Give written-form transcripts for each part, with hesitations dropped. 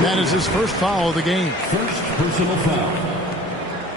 That is his first foul of the game. First personal foul.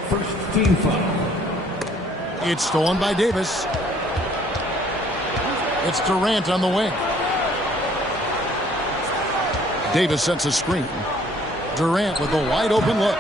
First team foul. It's stolen by Davis. It's Durant on the wing. Davis sets a screen. Durant with a wide open look.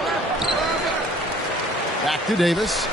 Back to Davis.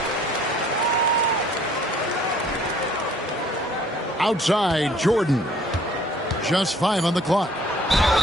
Outside, Jordan. Just 5 on the clock.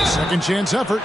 Second chance effort.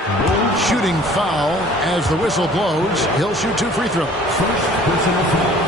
Shooting foul as the whistle blows. He'll shoot 2 free throws. First personal foul.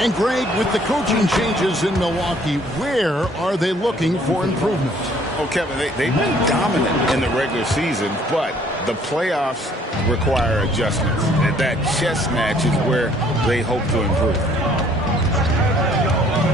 And Greg, with the coaching changes in Milwaukee, where are they looking for improvement? Oh, Kevin, they've been dominant in the regular season, but the playoffs require adjustments. That chess match is where they hope to improve.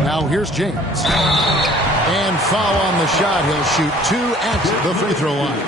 Now here's James. And foul on the shot. He'll shoot 2 at the free throw line.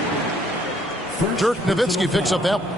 Dirk Nowitzki picks up that one.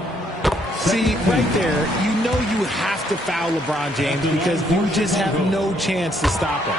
See, right there, you know you have to foul LeBron James because you just have no chance to stop him.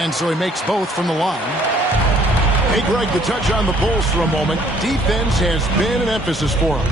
And so he makes both from the line. Hey, Greg, to touch on the Bulls for a moment, defense has been an emphasis for them.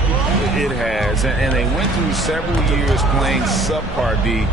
It has, and they went through several years playing subpar D,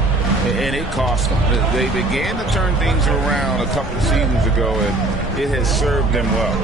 and it cost them. They began to turn things around a couple of seasons ago, and it has served them well.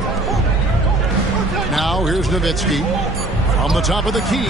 Now here's Nowitzki on the top of the key,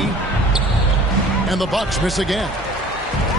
and the Bucks miss again.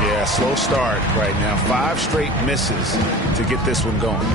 Yeah, slow start right now. 5 straight misses to get this one going.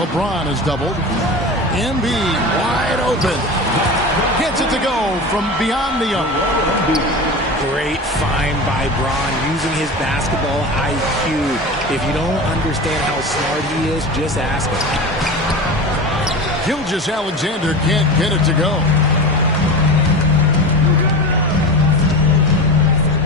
LeBron is doubled. Embiid wide open. Gets it to go from beyond the arc. Great find by Bron using his basketball IQ. If you don't understand how smart he is, just ask him. Gilgeous-Alexander can't get it to go.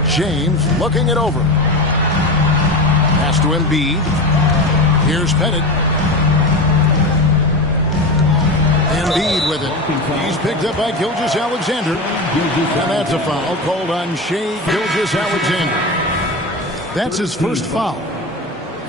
James looking it over. Pass to Embiid. Here's Pettit. Embiid with it. He's picked up by Gilgeous-Alexander. And that's a foul called on Shai Gilgeous-Alexander. That's his first foul.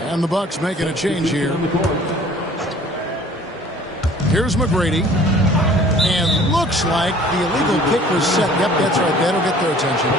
And the Bucks making a change here. Here's McGrady. And looks like the illegal kick was set. Yep, that's right. That'll get their attention.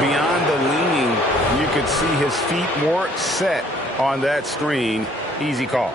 Beyond the leaning, you could see his feet more set on that screen. Easy call.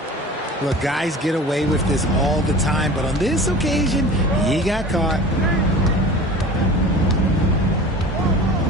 Look, guys get away with this all the time, but on this occasion, he got caught.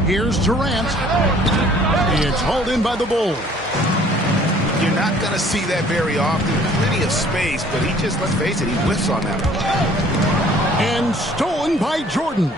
Here's Durant. It's hauled in by the Bulls. You're not going to see that very often. Plenty of space, but he just, let's face it, he whiffs on that one. And stolen by Jordan.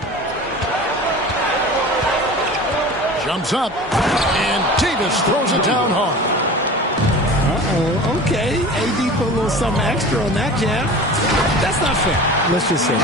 Jumps up, and Davis throws it down hard. Uh-oh, okay. AD put a little something extra on that jam. That's not fair. Let's just say.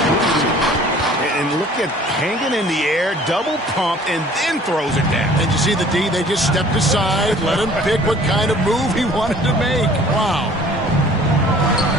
And look at hanging in the air, double pump, and then throws it down. And you see the D, they just stepped aside, let him pick what kind of move he wanted to make. Wow.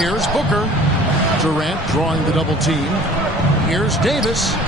Here's Booker. Durant drawing the double team. Here's Davis.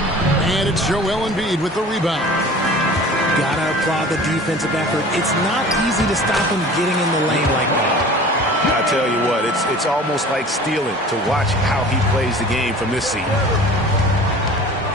And it's Joel Embiid with the rebound. Gotta applaud the defensive effort. It's not easy to stop him getting in the lane like that. I tell you what, it's almost like stealing to watch how he plays the game from this seat.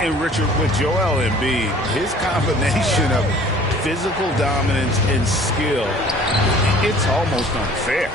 And Richard, with Joel Embiid, his combination of physical dominance and skill, it's almost unfair.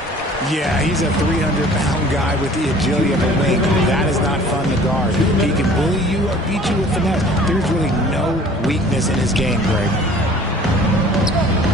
Yeah, he's a 300-pound guy with the agility of a wing. That is not fun to guard. He can bully you or beat you with finesse. There's really no weakness in his game, Greg.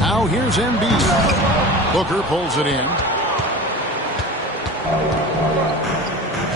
Now here's Embiid. Booker pulls it in.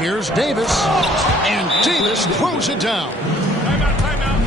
Here's Davis. And Davis throws it down.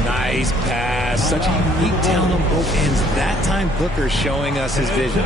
Nice pass. Such a unique talent on both ends. That time Booker showing us his vision.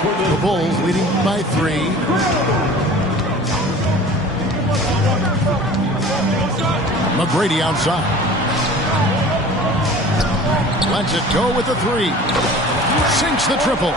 The Bulls leading by 3. McGrady outside. Lets it go with the 3. Sinks the triple.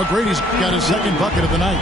McGrady's got his second bucket of the night.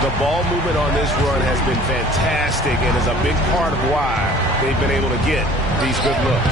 The ball movement on this run has been fantastic and is a big part of why they've been able to get these good looks.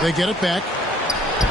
They get it back.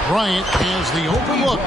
Bryant has the open look.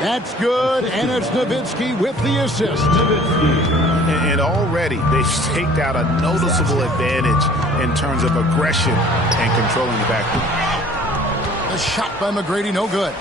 That's good, and it's Nowitzki with the assist. And already they've staked out a noticeable advantage in terms of aggression and controlling the backcourt. The shot by McGrady, no good.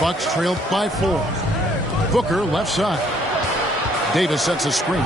Bucks trail by 4. Booker left side. Davis sets a screen.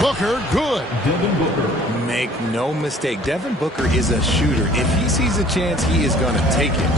Booker, good. Devin Booker. Make no mistake, Devin Booker is a shooter. If he sees a chance, he is going to take it.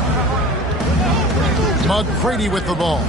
McGrady with the ball.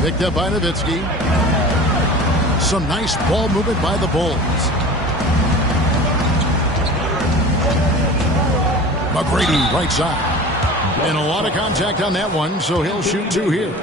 Picked up by Nowitzki. Some nice ball movement by the Bulls. McGrady right side. And a lot of contact on that one, so he'll shoot 2 here.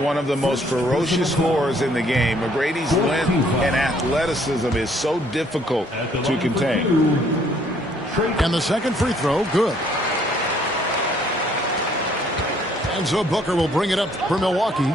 One of the most ferocious scorers in the game. McGrady's length and athleticism is so difficult to contain. And the second free throw, good. And so Booker will bring it up for Milwaukee.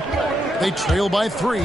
They trail by 3.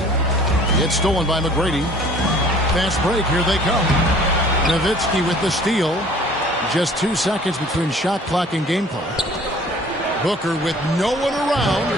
It's stolen by McGrady. Fast break, here they come. Nowitzki with the steal. Just 2 seconds between shot clock and game clock. Booker with no one around.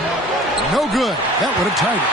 No good. That would have tied it.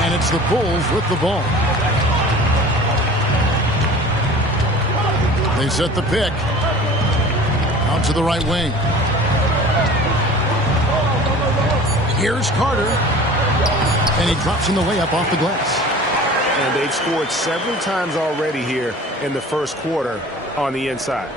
And it's the Bulls with the ball. They set the pick. Out to the right wing. Here's Carter. And he drops in the layup off the glass. And they've scored several times already here in the first quarter on the inside.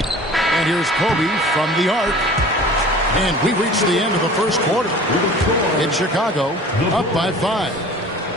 And here's Kobe from the arc. And we reach the end of the first quarter. In Chicago, up by 5.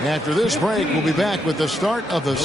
After this break, we'll be back with the start of the...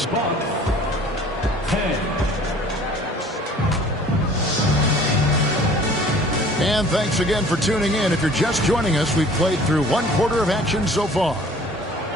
And thanks again for tuning in. If you're just joining us, we've played through 1 quarter of action so far.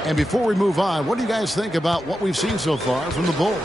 And before we move on, what do you guys think about what we've seen so far from the Bulls?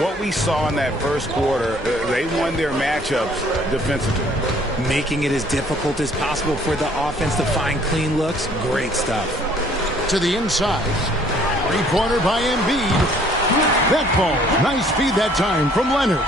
What we saw in that first quarter, they won their matchups defensively. Making it as difficult as possible for the offense to find clean looks. Great stuff. To the inside. 3-pointer by Embiid. That ball. Nice feed that time from Leonard.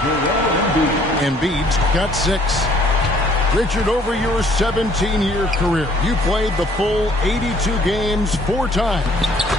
Embiid's got 6. Richard, over your 17-year career, you played the full 82 games 4 times.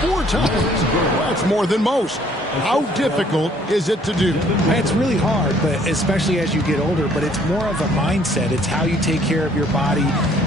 4 times. Well, that's more than most. How difficult is it to do? It's really hard, but especially as you get older, but it's more of a mindset. It's how you take care of your body.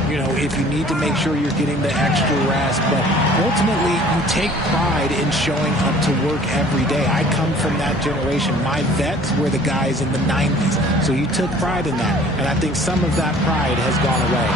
You know, if you need to make sure you're getting the extra rest, but ultimately you take pride in showing up to work every day. I come from that generation. My vets were the guys in the 90s, so you took pride in that, and I think some of that pride has gone away.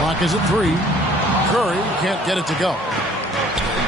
Clock is at 3. Curry can't get it to go.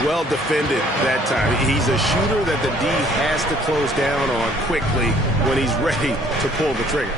Well defended that time. He's a shooter that the D has to close down on quickly when he's ready to pull the trigger.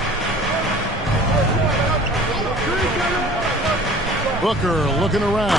Booker looking around.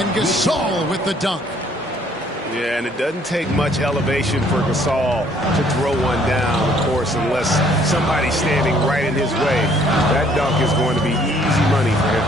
And Gasol with the dunk. Yeah, and it doesn't take much elevation for Gasol to throw one down, of course, unless somebody's standing right in his way. That dunk is going to be easy money for him.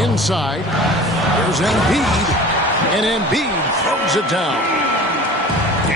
Inside, there's Embiid, and Embiid throws it down.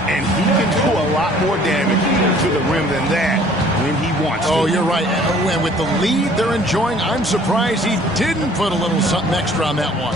And he can do a lot more damage to the rim than that when he wants to. Oh, you're right. And with the lead they're enjoying, I'm surprised he didn't put a little something extra on that one.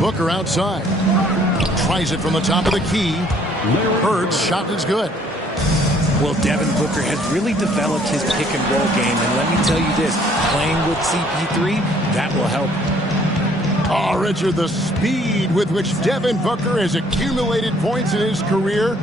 Booker outside. Tries it from the top of the key. Bird's shot is good. Well, Devin Booker has really developed his pick-and-roll game, and let me tell you this, playing with CP3, that will help. Oh, Richard, the speed with which Devin Booker has accumulated points in his career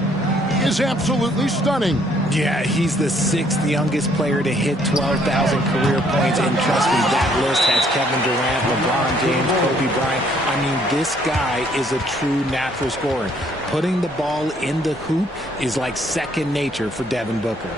is absolutely stunning. Yeah, he's the 6th youngest player to hit 12,000 career points, and trust me, that list has Kevin Durant, LeBron James, Kobe Bryant. I mean, this guy is a true natural scorer. Putting the ball in the hoop is like second nature for Devin Booker.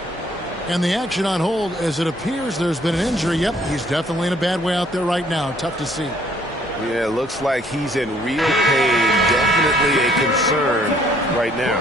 And the action on hold, as it appears there's been an injury. Yep, he's definitely in a bad way out there right now. Tough to see. Yeah, it looks like he's in real pain. Definitely a concern right now.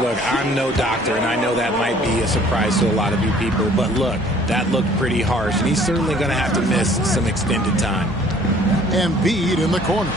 Look, I'm no doctor, and I know that might be a surprise to a lot of you people, but look, that looked pretty harsh, and he's certainly going to have to miss some extended time. Embiid in the corner.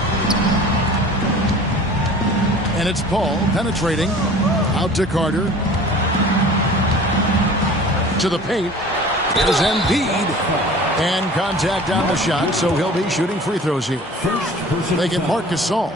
And it's Paul penetrating. Out to Carter. To the paint. It is Embiid. And contact on the shot, so he'll be shooting free throws here. They get Marc Gasol.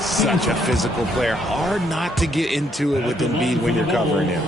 Such a physical player. Hard not to get into it with Embiid when you're covering him.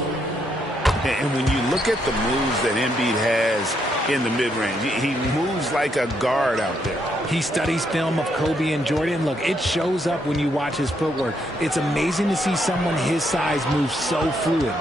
And when you look at the moves that Embiid has in the mid-range, he moves like a guard out there. He studies film of Kobe and Jordan. Look, it shows up when you watch his footwork. It's amazing to see someone his size move so fluid.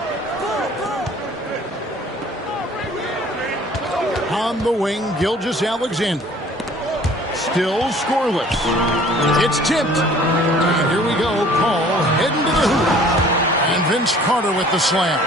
On the wing, Gilgeous-Alexander. Still scoreless. It's tipped. And here we go. Paul heading to the hoop. And Vince Carter with the slam.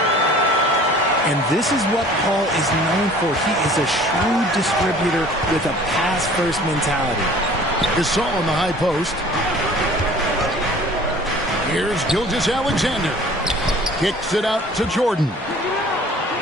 And this is what Paul is known for. He is a shrewd distributor with a pass-first mentality. Gasol on the high post. Here's Gilgeous-Alexander. Kicks it out to Jordan.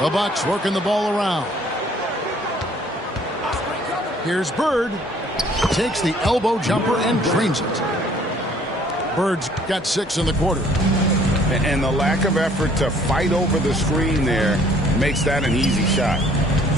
The Bucks working the ball around. Here's Bird. Takes the elbow jumper and drains it. Bird's got 6 in the quarter. And the lack of effort to fight over the screen there makes that an easy shot.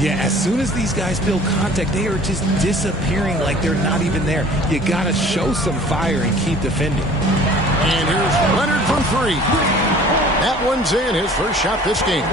Yeah, as soon as these guys feel contact, they are just disappearing like they're not even there. You got to show some fire and keep defending. And here's Leonard from 3. That one's in, his first shot this game.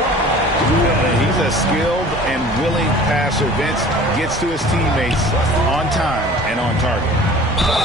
He's a skilled and willing passer. Vince gets to his teammates on time and on target.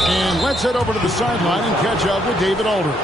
And let's head over to the sideline and catch up with David Aldridge.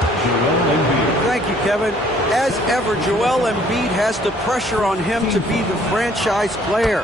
Thank you, Kevin. As ever, Joel Embiid has the pressure on him to be the franchise player.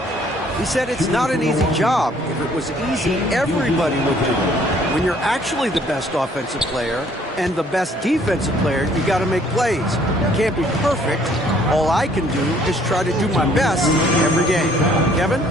He said it's not an easy job. If it was easy, everybody would do it. When you're actually the best offensive player and the best defensive player, you got to make plays. You can't be perfect. All I can do is try to do my best every game. Kevin?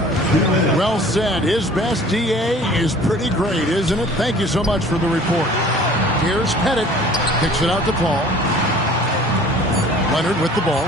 Well said. His best DA is pretty great, isn't it? Thank you so much for the report. Here's Pettit. Kicks it out to Paul. Leonard with the ball.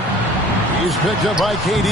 He's picked up by KD.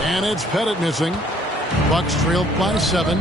And it's Pettit missing. Bucks trailed by 7.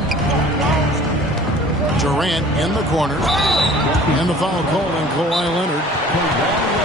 Durant in the corner. And the foul called on Kawhi Leonard.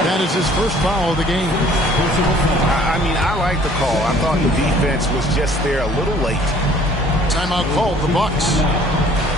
That is his first foul of the game. I mean, I like the call. I thought the defense was just there a little late. Timeout called, the Bucks.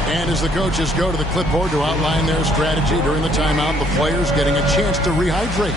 And as the coaches go to the clipboard to outline their strategy during the timeout, the players getting a chance to rehydrate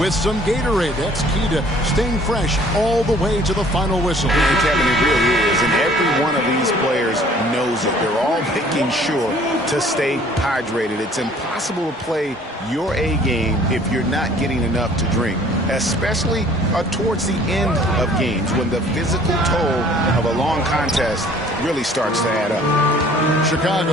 with some Gatorade. That's key to staying fresh all the way to the final whistle. And Kevin, it really is. And every one of these players knows it. They're all making sure to stay hydrated. It's impossible to play your A game if you're not getting enough to drink, especially towards the end of games when the physical toll of a long contest really starts to add up. Chicago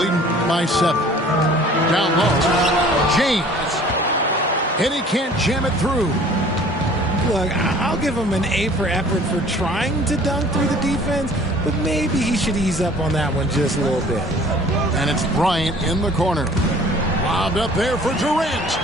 leading by 7. Down low. James. And he can't jam it through. Look, I'll give him an A for effort for trying to dunk through the defense, but maybe he should ease up on that one just a little bit. And it's Bryant in the corner. Lobbed up there for Durant.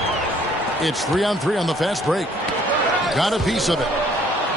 It's 3-on-3 on the fast break. Got a piece of it.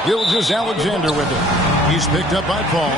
Gilgeous-Alexander with it. He's picked up by Paul.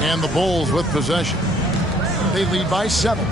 And the Bulls with possession. They lead by 7.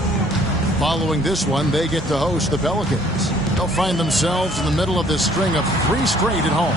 Following this one, they get to host the Pelicans. They'll find themselves in the middle of this string of 3 straight at home.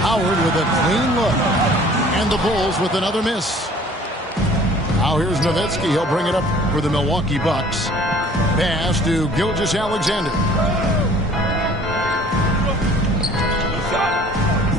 Howard with a clean look. And the Bulls with another miss. Now here's Nowitzki. He'll bring it up for the Milwaukee Bucks. Pass to Gilgeous-Alexander.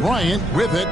Bryant with it.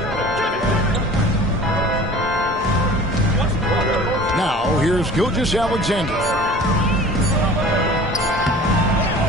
Now, here's Gilgeous-Alexander.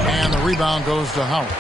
And the rebound goes to Howard.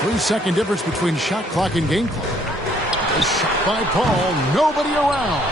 3-second difference between shot clock and game clock. A shot by Paul, nobody around.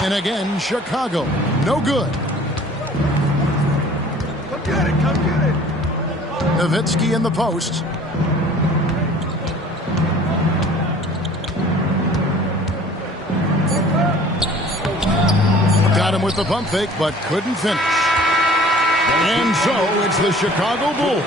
And again, Chicago, no good. Come get it, come get it. Nowitzki in the post. Got him with the pump fake, but couldn't finish. And so it's the Chicago Bulls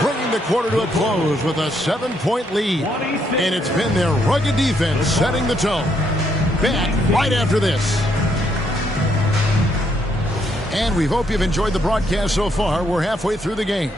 bringing the quarter to a close with a 7-point lead. And it's been their rugged defense setting the tone. back right after this. And we hope you've enjoyed the broadcast so far. We're halfway through the game.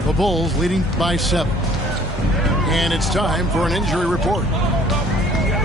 The Bulls leading by 7. And it's time for an injury report.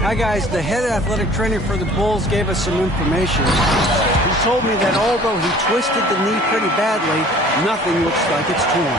Hi, guys. The head athletic trainer for the Bulls gave us some information. He told me that although he twisted the knee pretty badly, nothing looks like it's torn.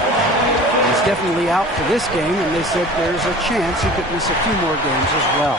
He's definitely out for this game, and they said there's a chance he could miss a few more games as well.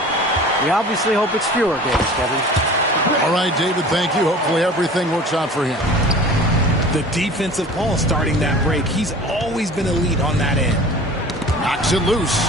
We obviously hope it's fewer games, Kevin. All right, David, thank you. Hopefully everything works out for him. The defensive ball starting that break. He's always been elite on that end. Knocks it loose.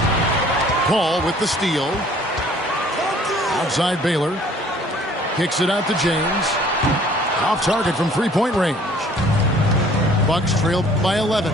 Paul with the steal. Outside Baylor. Kicks it out to James. Off target from three-point range. Bucks trail by 11.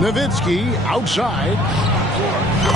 Nowitzki outside.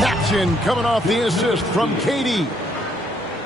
Action coming off the assist from KD.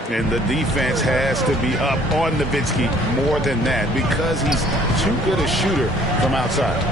And the defense has to be up on Nowitzki more than that because he's too good a shooter from outside.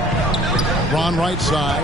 Ron right side.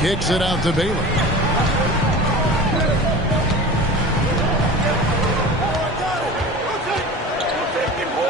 Kicks it out to Baylor.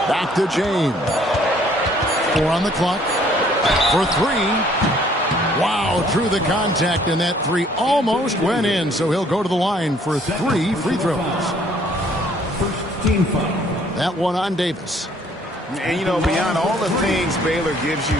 Back to James. 4 on the clock. For 3. Wow, through the contact, and that 3 almost went in, so he'll go to the line for 3 free throws. First team foul. That one on Davis. And, you know, beyond all the things Baylor gives you,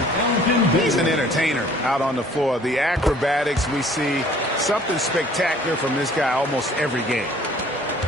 he's an entertainer out on the floor. The acrobatics we see, something spectacular from this guy almost every game.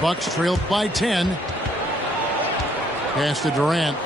Bucks trail by 10. Pass to Durant.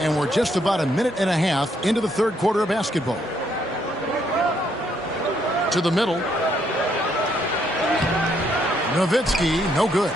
And we're just about a minute and a half into the third quarter of basketball. To the middle. Nowitzki, no good.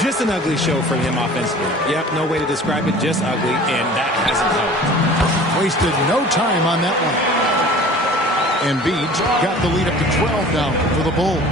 Just an ugly show for him offensively. Yep, no way to describe it, just ugly, and that hasn't helped. Wasted no time on that one. Embiid got the lead up to 12 now for the Bulls.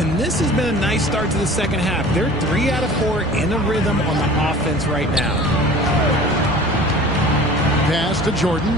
And this has been a nice start to the second half. They're 3 out of 4 in a rhythm on the offense right now. Pass to Jordan.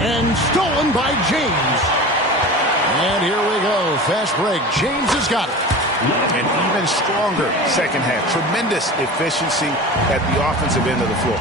And stolen by James. And here we go. Fast break. James has got it. An even stronger second half. Tremendous efficiency at the offensive end of the floor.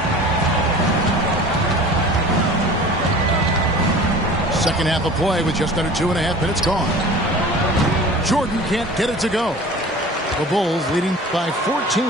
Second half of play with just under 2.5 minutes gone. Jordan can't get it to go. The Bulls leading by 14.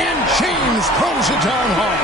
And James throws it down hard.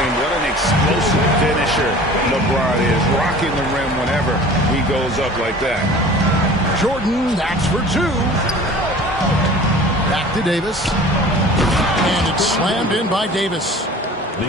And what an explosive finisher LeBron is. Rocking the rim whenever he goes up like that. Jordan, that's for 2. Back to Davis. And it's slammed in by Davis.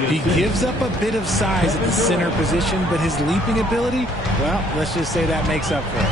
He gives up a bit of size at the center position, but his leaping ability, well, let's just say that makes up for it.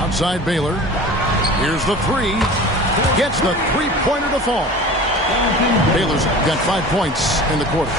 Outside Baylor. Here's the 3. Gets the three-pointer to fall. Baylor's got 5 points in the quarter.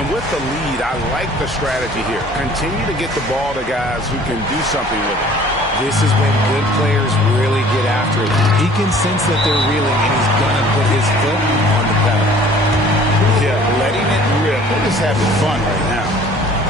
And with the lead, I like the strategy here. Continue to get the ball to guys who can do something with it. This is when good players really get after it. He can sense that they're reeling, and he's going to put his foot on the pedal. Yeah, letting it rip. They're just having fun right now.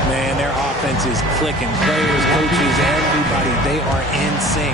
Man, their offense is clicking. Players, coaches, everybody, they are in sync.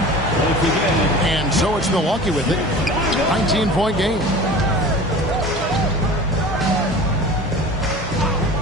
And so it's Milwaukee with it. 19-point game.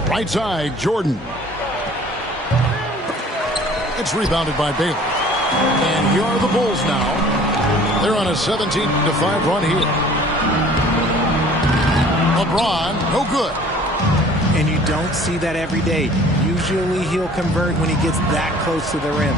Right side, Jordan. It's rebounded by Baylor. And here are the Bulls now. They're on a 17-5 run here. LeBron, no good. And you don't see that every day. Usually he'll convert when he gets that close to the rim.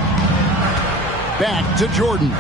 Back to Jordan.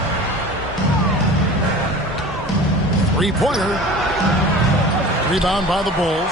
Three-pointer. Rebound by the Bulls.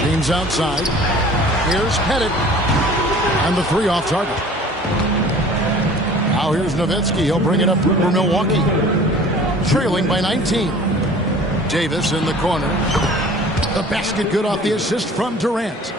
James outside. Here's Pettit. And the 3 off target. Now here's Nowitzki. He'll bring it up for Milwaukee. Trailing by 19. Davis in the corner. The basket good off the assist from Durant.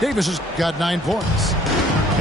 Davis has got 9 points.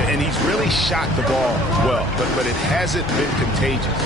And he's really shot the ball well, but it hasn't been contagious.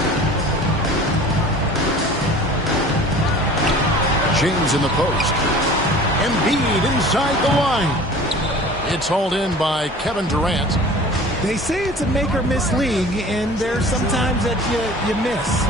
James in the post. Embiid inside the line. It's hauled in by Kevin Durant. They say it's a make-or-miss league, and there's sometimes that you miss.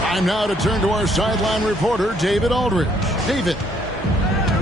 Time now to turn to our sideline reporter, David Aldridge. David.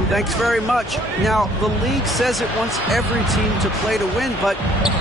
Thanks very much. Now, the league says it wants every team to play to win, but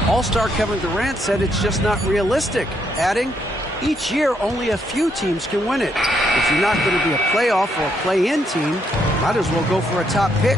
All-Star Kevin Durant said it's just not realistic, adding, each year only a few teams can win it. If you're not going to be a playoff or a play-in team, might as well go for a top pick.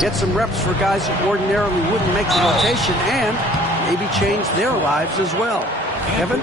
Get some reps for guys that ordinarily wouldn't make the rotation and maybe change their lives as well. Kevin?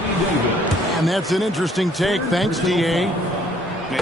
And that's an interesting take. Thanks, D.A.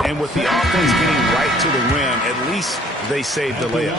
And with the offense getting right to the rim, at least they saved the layup.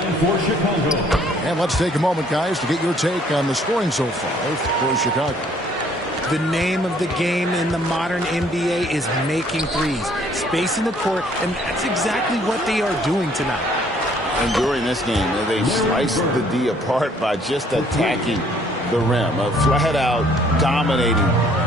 And let's take a moment, guys, to get your take on the scoring so far for Chicago. The name of the game in the modern NBA is making threes, spacing the court, and that's exactly what they are doing tonight. And during this game, they sliced the D apart by just attacking the rim, flat out dominating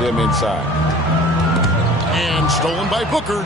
them inside. And stolen by Booker.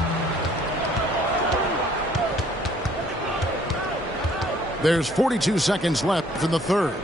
There's 42 seconds left in the third.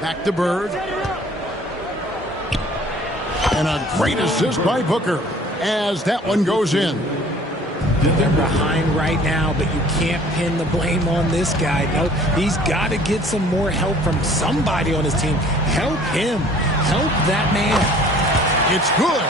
Back to Bird. And a great assist by Booker as that one goes in. They're behind right now, but you can't pin the blame on this guy. No, he's got to get some more help from somebody on his team. Help him. Help that man. It's good.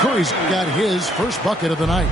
Curry's got his first bucket of the night.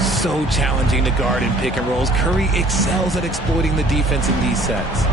So challenging to guard in pick and rolls. Curry excels at exploiting the defense in these sets.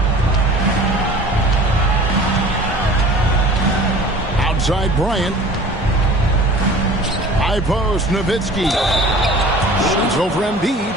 Outside Bryant. High post, Nowitzki. Shoots over Embiid.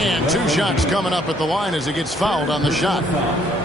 And two shots coming up at the line as he gets fouled on the shot.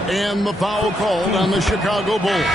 And the foul called on the Chicago Bulls.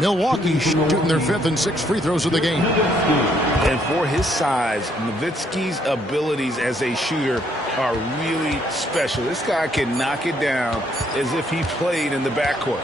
Milwaukee shooting their fifth and sixth free throws of the game. And for his size, Nowitzki's abilities as a shooter are really special. This guy can knock it down as if he played in the backcourt.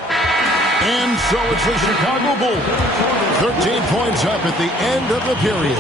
And so it's the Chicago Bulls. 13 points up at the end of the period.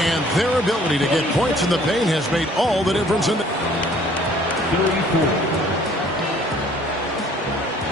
And their ability to get points in the paint has made all the difference in the... 34.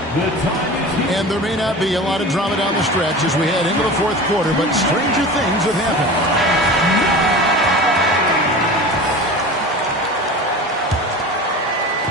The time is here. And there may not be a lot of drama down the stretch as we head into the fourth quarter, but stranger things have happened.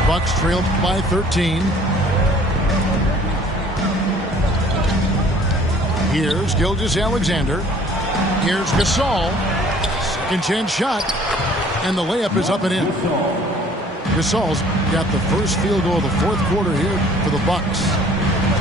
Bucks trailed by 13. Here's Gilgeous-Alexander. Here's Gasol. Second chance shot. And the layup is up and in. Gasol's got the first field goal of the fourth quarter here for the Bucks.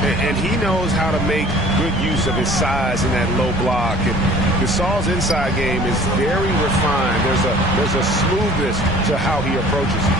And he knows how to make good use of his size in that low block. And Gasol's inside game is very refined. There's a smoothness to how he approaches it.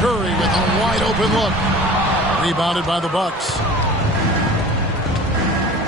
Curry with a wide open look. Rebounded by the Bucks.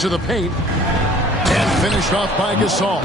To the paint. And finished off by Gasol.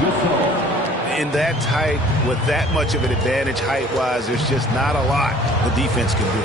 In that tight, with that much of an advantage height-wise, there's just not a lot the defense can do.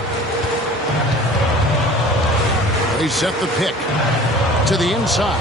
They set the pick to the inside.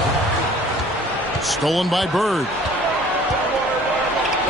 Stolen by Bird.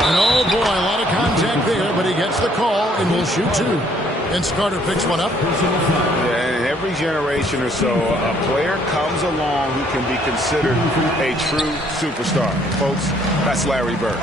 And oh boy, a lot of contact there, but he gets the call and will shoot two. And Carter picks one up. Yeah, in every generation or so, a player comes along who can be considered a true superstar. Folks, that's Larry Bird.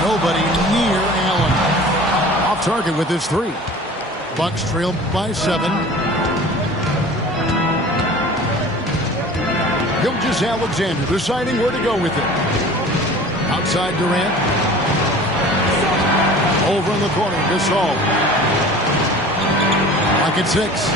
Nobody near Allen. Off target with his three. Bucks trailed by 7. Gilgeous-Alexander deciding where to go with it. Outside Durant. Over in the corner, Gasol. Lock at 6.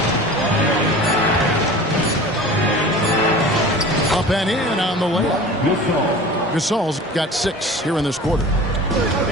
Up and in on the layup. Gasol's got 6 here in this quarter.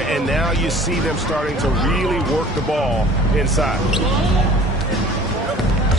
And now you see them starting to really work the ball inside.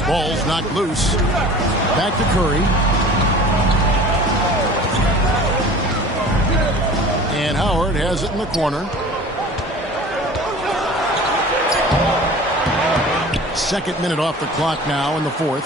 Ball's knocked loose. Back to Curry. And Howard has it in the corner. Second minute off the clock now in the fourth.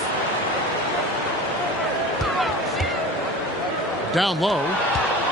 Down low.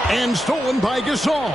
And stolen by Gasol.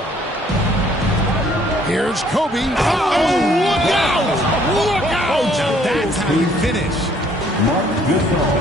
Here's Kobe. Oh, look out! Look out! Now that's how you finish.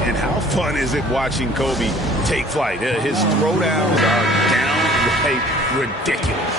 And how fun is it watching Kobe take flight? His throwdowns are downright ridiculous.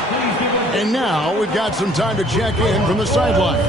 And now we've got some time to check in from the sideline.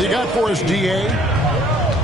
You got for us, D.A.?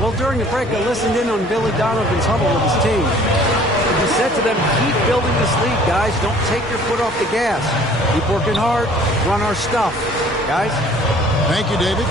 Well, during the break, I listened in on Billy Donovan's huddle with his team. He said to them, keep building this lead, guys. Don't take your foot off the gas. Keep working hard. Run our stuff. Guys? Thank you, David.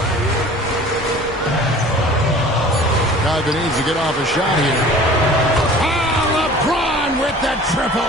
Chicago needs to get off a shot here. LeBron with the triple.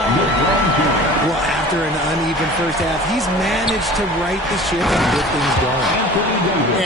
Well, after an uneven first half, he's managed to right the ship and get things going.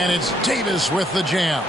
And it's Davis with the jam.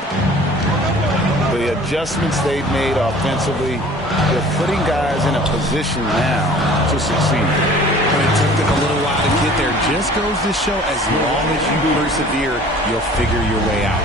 The adjustments they've made offensively, they're putting guys in a position now to succeed. But it took them a little while to get there. Just goes to show as long as you persevere, you'll figure your way out.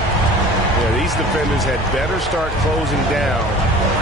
Yeah, these defenders had better start closing down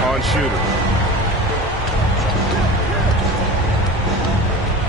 on shooters.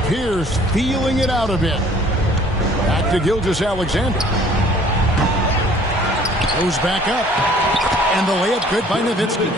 Pierce feeling it out a bit. Back to Gilgeous-Alexander. Goes back up. And the layup good by Nowitzki.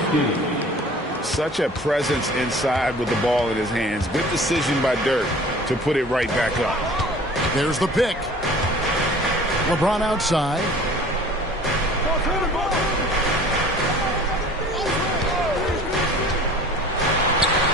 Such a presence inside with the ball in his hands. Good decision by Dirk to put it right back up. There's the pick. LeBron outside.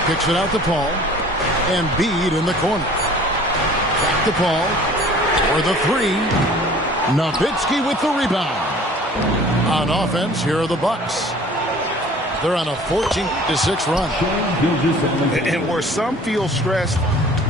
Kicks it out to Paul. Embiid in the corner. Back to Paul. For the three. Nowitzki with the rebound. On offense, here are the Bucks. They're on a 14-6 run. And where some feel stressed,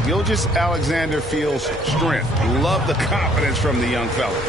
Gilgeous-Alexander feels strength. Love the confidence from the young fella.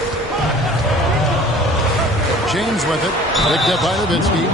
James with it. Picked up by Nowitzki.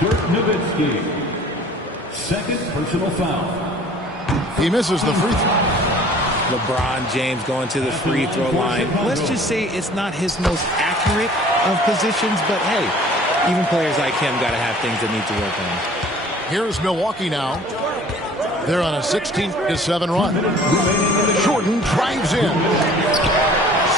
Dirk Nowitzki. Second personal foul. He misses the free throw. LeBron James going to the free throw line. Let's just say it's not his most accurate of positions, but hey, even players like him got to have things that need to work on. Here's Milwaukee now. They're on a 16-7 run. Jordan drives in.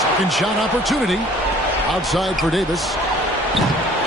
Second shot opportunity. Outside for Davis.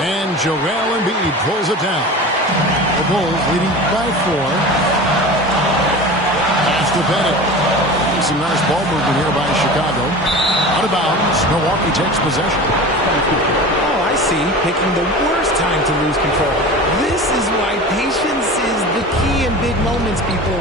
And Joel Embiid pulls it down. The Bulls leading by 4. Pass to Bennett. Some nice ball movement here by Chicago. Out of bounds. Milwaukee takes possession. Oh, I see. Picking the worst time to lose control. This is why patience is the key in big moments, people.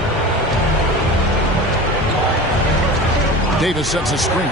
Davis sets a screen.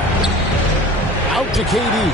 Out to KD.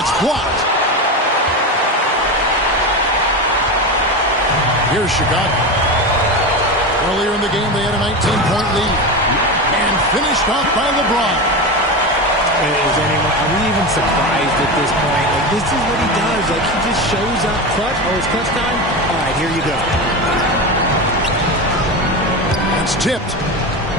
It's blocked. Here's Chicago. Earlier in the game, they had a 19-point lead. And finished off by LeBron. Are we even surprised at this point? Like, this is what he does. Like, he just shows up clutch. Oh, it's clutch time? All right, here you go. It's tipped.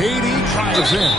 KD drives in.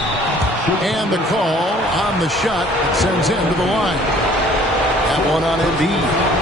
And the call on the shot that sends him to the line. That one on Embiid.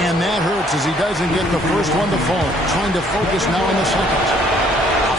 And that hurts as he doesn't get the first one to fall. Trying to focus now on the second.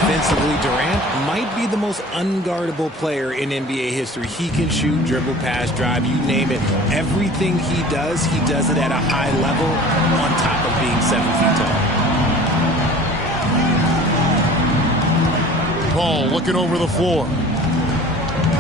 Offensively, Durant might be the most unguardable player in NBA history. He can shoot, dribble, pass, drive, you name it. Everything he does it at a high level on top of being 7 feet tall. Paul looking over the floor.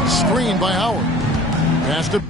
Screen by Howard. Pass to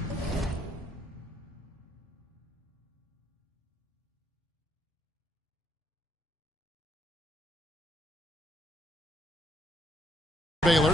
Baylor.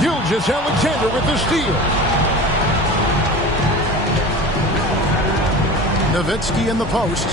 Gilgeous-Alexander with the steal. Nowitzki in the post.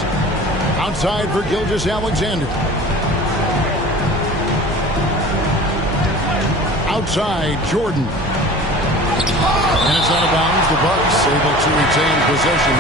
Outside for Gilgeous-Alexander. Outside, Jordan. And it's out of bounds. The Bucks able to retain possession.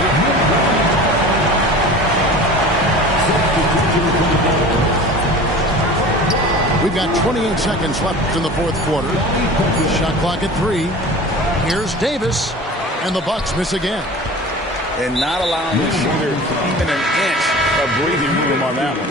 We've got 28 seconds left in the fourth quarter. Shot clock at 3. Here's Davis, and the Bucks miss again. And not allowing the shooter even an inch of breathing room on that one.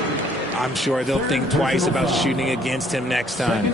I'm sure they'll think twice about shooting against him next time.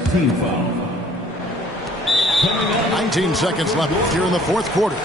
19 seconds left here in the fourth quarter.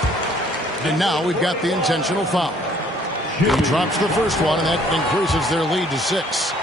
And now we've got the intentional foul. He drops the first one, and that increases their lead to 6.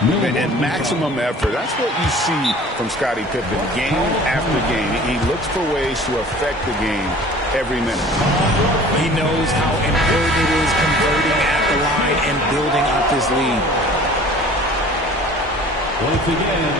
And maximum effort. That's what you see from Scottie Pippen game after game. He looks for ways to affect the game every minute. He knows how important it is converting at the line and building up his lead. Once again,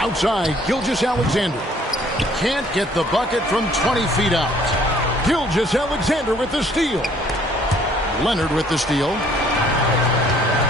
Outside, Gilgeous-Alexander. Can't get the bucket from 20 feet out. Gilgeous-Alexander with the steal. Leonard with the steal.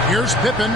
Here's Pippen.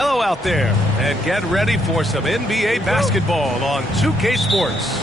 Hello out there, and get ready for some NBA basketball on 2K Sports.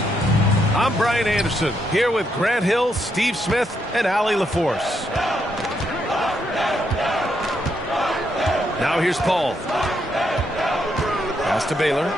I'm Brian Anderson, here with Grant Hill, Steve Smith, and Allie LaForce. Now here's Paul. Pass to Baylor.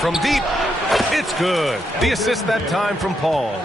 From deep, it's good. The assist that time from Paul.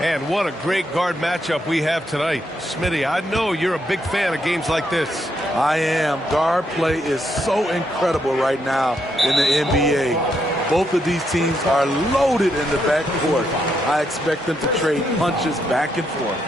And what a great guard matchup we have tonight. Smitty, I know you're a big fan of games like this. I am. Guard play is so incredible right now in the NBA. Both of these teams are loaded in the backcourt. I expect them to trade punches back and forth.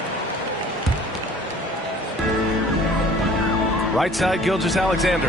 Right side, Gilgeous-Alexander.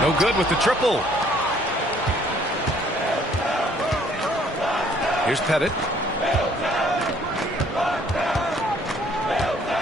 No good with the triple. Here's Pettit.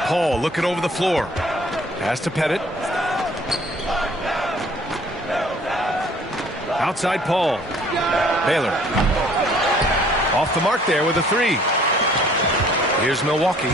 Paul looking over the floor. Pass to Pettit. Outside Paul. Baylor. Off the mark there with a 3. Here's Milwaukee.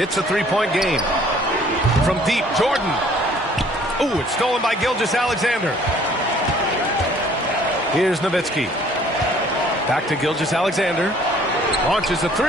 It's a 3-point game. From deep, Jordan. Ooh, it's stolen by Gilgeous-Alexander. Here's Nowitzki. Back to Gilgeous-Alexander. Launches a 3.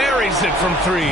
Buries it from 3.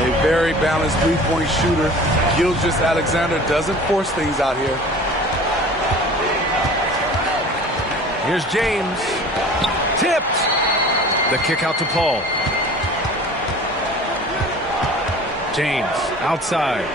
A very balanced three-point shooter. Gilgeous-Alexander doesn't force things out here. Here's James. Tipped. The kick out to Paul. James outside.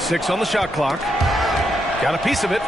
6 on the shot clock. Got a piece of it.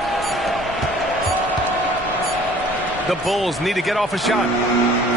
The Bulls need to get off a shot.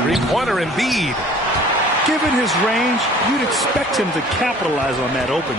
Three-pointer Embiid. Given his range, you'd expect him to capitalize on that opening.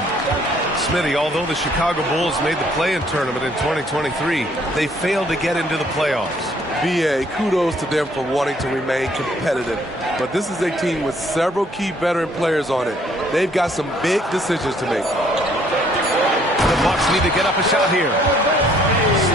Smitty, although the Chicago Bulls made the play-in tournament in 2023, they failed to get into the playoffs. BA, kudos to them for wanting to remain competitive. But this is a team with several key veteran players on it. They've got some big decisions to make. The Bucks need to get up a shot here.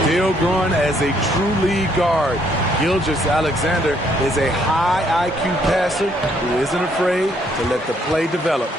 Still growing as a true lead guard. Gilgeous-Alexander is a high IQ passer who isn't afraid to let the play develop.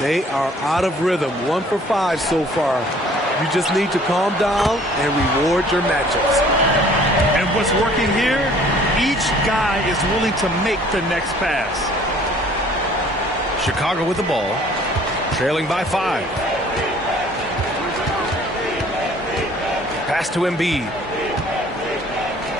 They are out of rhythm, 1 for 5 so far. You just need to calm down and reward your matchups. And what's working here? Each guy is willing to make the next pass. Chicago with the ball, trailing by 5. Pass to Embiid.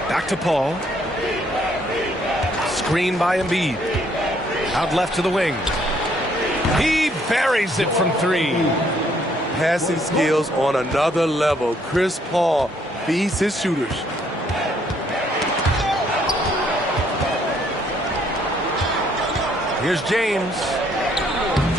Back to Paul. Screen by Embiid. Out left to the wing. He buries it from 3. Passing skills on another level. Chris Paul feeds his shooters. Here's James.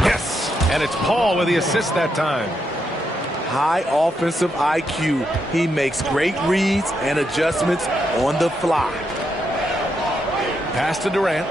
Yes, and it's Paul with the assist that time. High offensive IQ. He makes great reads and adjustments on the fly. Pass to Durant.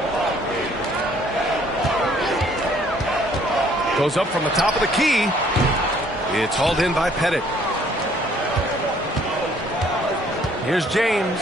Goes up from the top of the key. It's hauled in by Pettit. Here's James.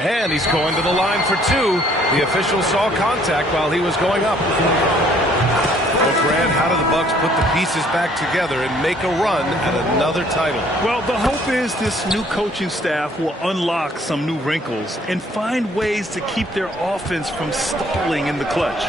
And he's going to the line for 2. The official saw contact while he was going up. Well, Brad, how do the Bucks put the pieces back together and make a run at another title? Well, the hope is this new coaching staff will unlock some new wrinkles and find ways to keep their offense from stalling in the clutch.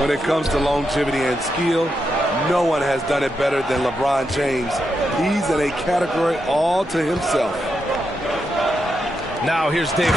When it comes to longevity and skill, no one has done it better than LeBron James. He's in a category all to himself. Now here's Davis.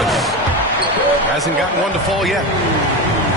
Hasn't gotten one to fall yet.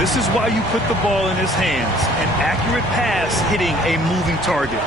This is why you put the ball in his hands. An accurate pass hitting a moving target.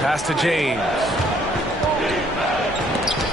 Pass to James.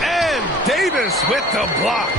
And Davis with the block.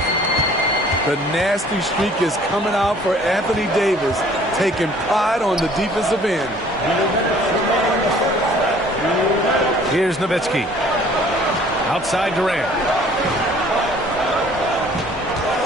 The nasty streak is coming out for Anthony Davis, taking pride on the defensive end. Here's Nowitzki. Outside Durant.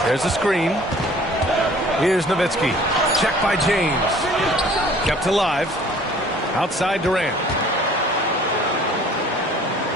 There's a screen. Here's Nowitzki. Check by James. Kept alive. Outside Durant.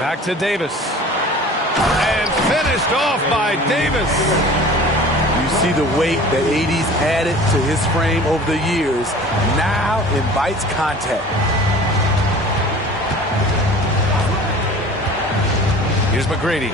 Back to Davis. And finished off by Davis. You see the weight that AD's added to his frame over the years. Now invites contact. Here's McGrady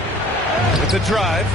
with the drive.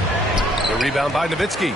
The rebound by Nowitzki.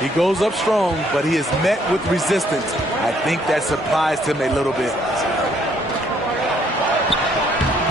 He goes up strong, but he is met with resistance. I think that surprised him a little bit.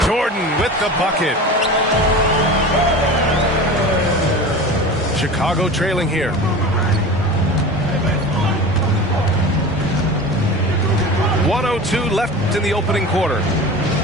Jordan with the bucket. Chicago trailing here. .102 left in the opening quarter.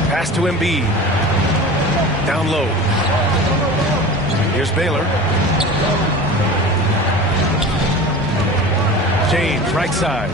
Pass to Embiid. Down low. Here's Baylor. James, right side.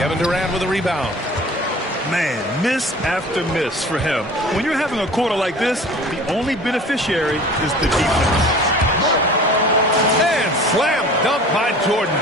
Kevin Durant with a rebound. Man, miss after miss for him. When you're having a quarter like this, the only beneficiary is the defense. And slam dunk by Jordan.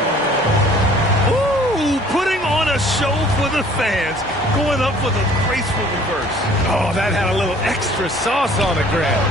Ooh, putting on a show for the fans. Going up with a graceful reverse. Oh, that had a little extra sauce on it, Grant.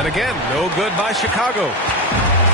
And again, no good by Chicago.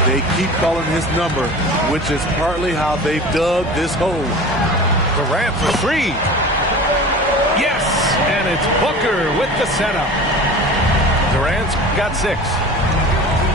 They keep calling his number, which is partly how they've dug this hole. Durant for 3. Yes, and it's Booker with the setup. Durant's got 6.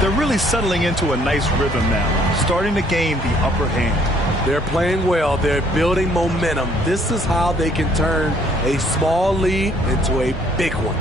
They're really settling into a nice rhythm now, starting to gain the upper hand. They're playing well. They're building momentum. This is how they can turn a small lead into a big one.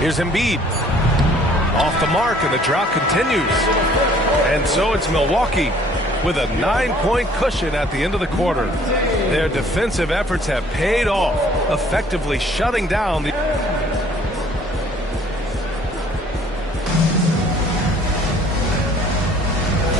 Here's Embiid. Off the mark, and the drought continues. And so it's Milwaukee with a 9-point cushion at the end of the quarter. Their defensive efforts have paid off, effectively shutting down the...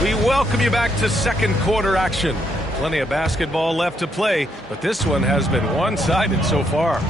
We welcome you back to second quarter action. Plenty of basketball left to play, but this one has been one-sided so far.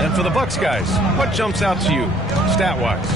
And for the Bucks guys, what jumps out to you, stat-wise?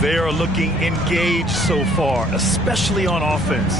They are looking engaged so far, especially on offense.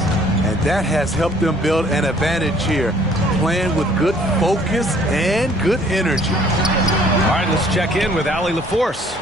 and that has helped them build an advantage here, playing with good focus and good energy. All right, let's check in with Allie LaForce.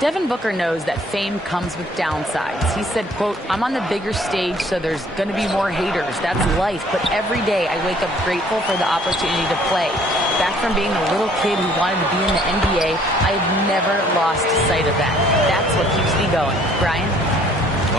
Devin Booker knows that fame comes with downsides. He said, quote, "I'm on the bigger stage, so there's going to be more haters. That's life. But every day I wake up grateful for the opportunity to play. Back from being a little kid who wanted to be in the NBA, I have never lost sight of that. That's what keeps me going." Brian?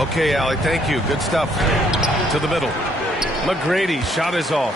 Okay, Allie, thank you. Good stuff. To the middle. McGrady, shot is off.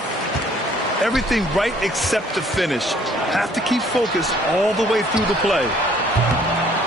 Everything right except the finish. Have to keep focused all the way through the play.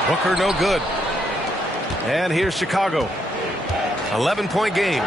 Booker, no good. And here's Chicago. 11-point game.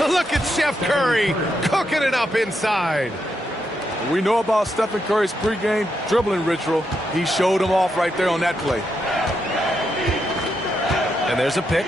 Look at Chef Curry cooking it up inside. We know about Stephen Curry's pregame dribbling ritual. He showed him off right there on that play. And there's a pick.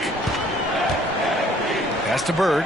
Pass to Bird.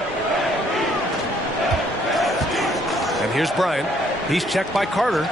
And here's Bryant. He's checked by Carter.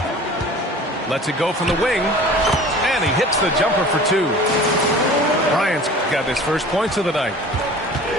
Lets it go from the wing. And he hits the jumper for two. Bryant's got his first points of the night.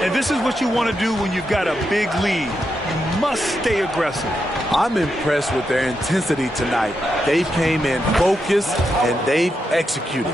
And this is what you want to do when you've got a big lead. You must stay aggressive. I'm impressed with their intensity tonight. They came in focused and they've executed.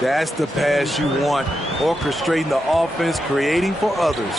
That's the pass you want. Orchestrating the offense, creating for others.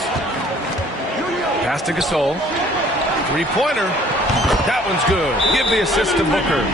Pass to Gasol. Three-pointer. That one's good. Give the assist to Booker.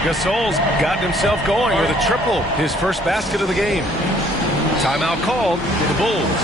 Gasol's gotten himself going with a triple. His first basket of the game. Timeout called. The Bulls.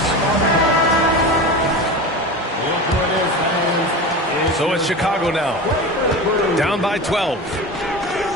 So it's Chicago now. Down by 12.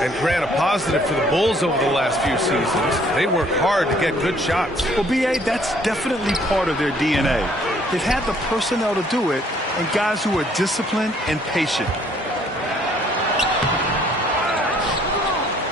And Grant, a positive for the Bulls over the last few seasons. They work hard to get good shots. Well, B.A., that's definitely part of their DNA. They've had the personnel to do it, and guys who are disciplined and patient.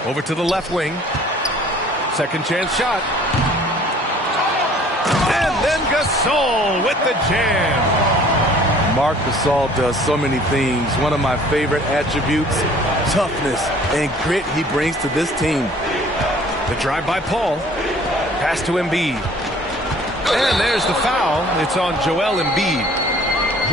Over to the left wing. Second chance shot. And then Gasol with the jam. Marc Gasol does so many things. One of my favorite attributes, toughness and grit he brings to this team. The drive by Paul. Pass to Embiid. And there's the foul. It's on Joel Embiid.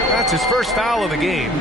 That's his first foul of the game.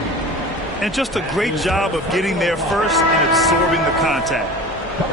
And just a great job of getting there first and absorbing the contact.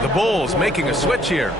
The Bulls making a switch here.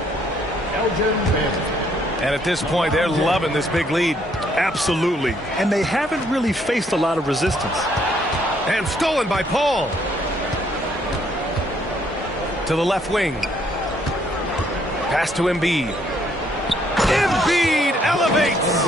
And at this point, they're loving this big lead. Absolutely. And they haven't really faced a lot of resistance. And stolen by Paul. To the left wing. Pass to Embiid. Embiid elevates.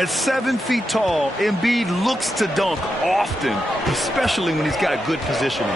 At 7 feet tall, Embiid looks to dunk often, especially when he's got good positioning.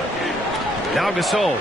Now Gasol.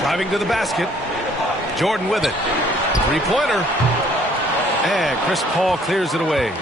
Driving to the basket. Jordan with it. Three-pointer. And Chris Paul clears it away.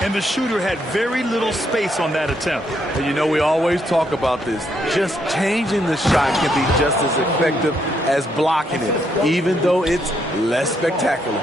And the shooter had very little space on that attempt. And you know, we always talk about this. Just changing the shot can be just as effective as blocking it, even though it's less spectacular.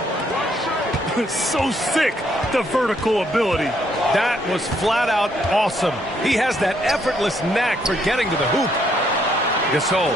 So sick, the vertical ability. That was flat out awesome. He has that effortless knack for getting to the hoop. Gasol.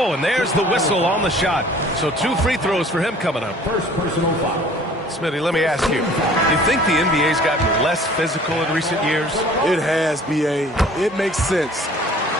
Oh, and there's the whistle on the shot. So 2 free throws for him coming up. First personal foul. Smitty, let me ask you. Do you think the NBA's gotten less physical in recent years? It has, B.A. It makes sense.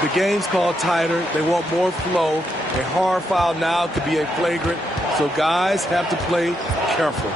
The game's called tighter. They want more flow. A hard foul now could be a flagrant, so guys have to play careful.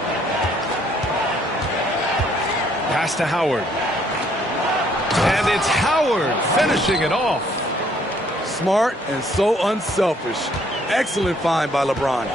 Pass to Howard. And it's Howard finishing it off. Smart and so unselfish. Excellent find by LeBron.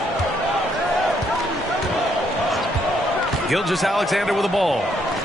Gilgeous-Alexander with the ball.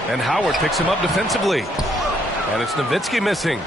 And Howard picks him up defensively. And it's Nowitzki missing.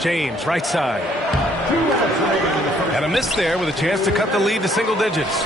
James, right side. And a miss there with a chance to cut the lead to single digits.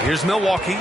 Here's Milwaukee.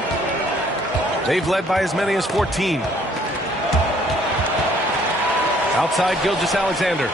They've led by as many as 14. Outside Gilgeous-Alexander.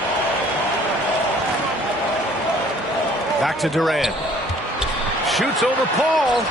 Back to Durant. Shoots over Paul.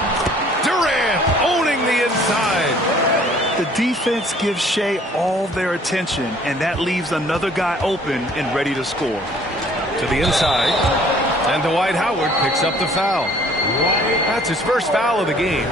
Durant owning the inside. The defense gives Shea all their attention, and that leaves another guy open and ready to score. To the inside. And Dwight Howard picks up the foul. That's his first foul of the game.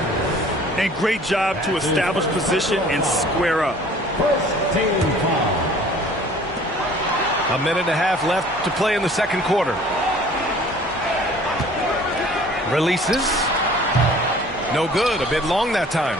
And great job to establish position and square up. First team foul. A minute and a half left to play in the second quarter. Releases. No good. A bit long that time.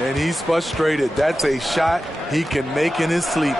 And he's frustrated. That's a shot he can make in his sleep.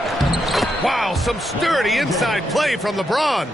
Wow, some sturdy inside play from LeBron.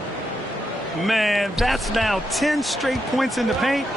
Man, that's now 10 straight points in the paint.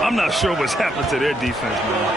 I'm not sure what's happened to their defense, man.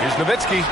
Here's Nowitzki.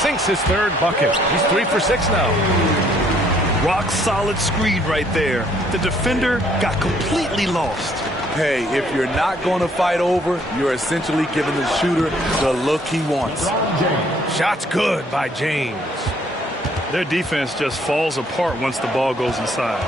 Sinks his third bucket. He's 3 for 6 now. Rock solid screen right there. The defender got completely lost. Hey, if you're not going to fight over, you're essentially giving the shooter the look he wants. Shot's good by James. Their defense just falls apart once the ball goes inside.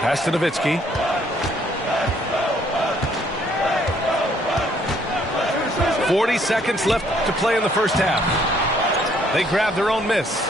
Pass to Nowitzki. "40 seconds left to play in the first half. They grab their own miss.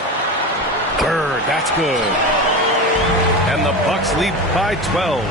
Bird, that's good. And the Bucks lead by 12.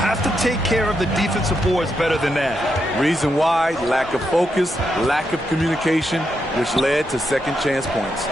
Have to take care of the defensive boards better than that. Reason why, lack of focus, lack of communication, which led to second chance points.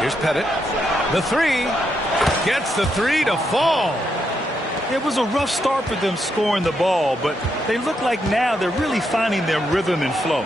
Here's Pettit. The three. Gets the three to fall. It was a rough start for them scoring the ball, but they look like now they're really finding their rhythm and flow.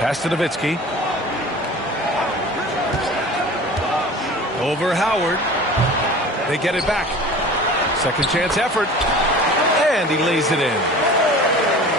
Pass to Nowitzki. Over Howard. They get it back. Second chance effort. And he lays it in.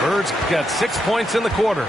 Bird's got 6 points in the quarter.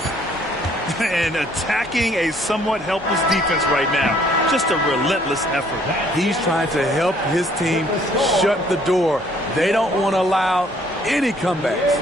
And attacking a somewhat helpless defense right now. Just a relentless effort. He's trying to help his team shut the door. They don't want to allow any comebacks.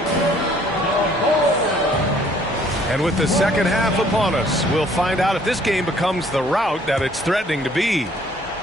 And with the second half upon us, we'll find out if this game becomes the rout that it's threatening to be.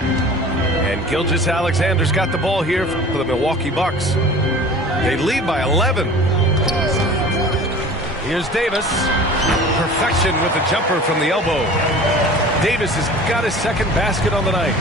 And Gilgeous-Alexander's got the ball here for the Milwaukee Bucks. They lead by 11. Here's Davis. Perfection with the jumper from the elbow. Davis has got his second basket on the night.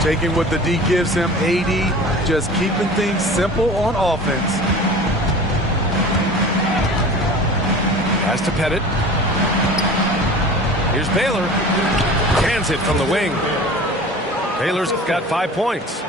Taking what the D gives him, AD just keeping things simple on offense. Pass to Pettit. Here's Baylor. Hands it from the wing. Baylor's got 5 points.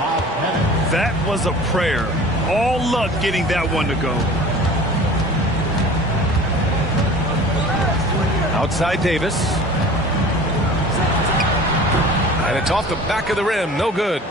That was a prayer. All luck getting that one to go. Outside Davis. And it's off the back of the rim. No good.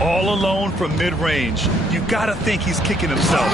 All alone from mid-range. You got to think he's kicking himself.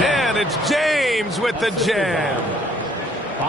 And it's James with the jam.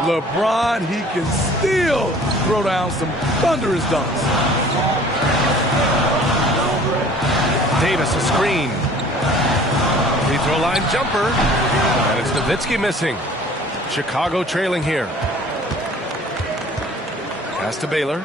LeBron, he can still throw down some thunderous dunks. Davis a screen. Free throw line jumper. And it's Nowitzki missing. Chicago trailing here. Pass to Baylor.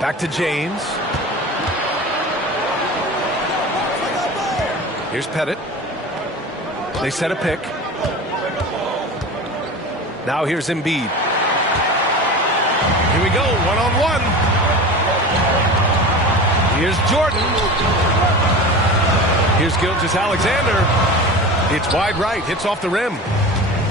Back to James. Here's Pettit. They set a pick. Now here's Embiid. Here we go, one-on-one. Here's Jordan. Here's Gilgeous-Alexander. It's wide right, hits off the rim.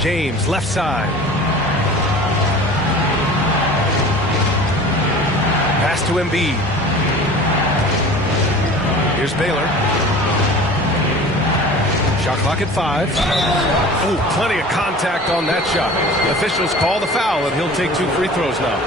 James, left side. Pass to Embiid. Here's Baylor. Shot clock at 5. Oh, plenty of contact on that shot. Officials call the foul, and he'll take 2 free throws now.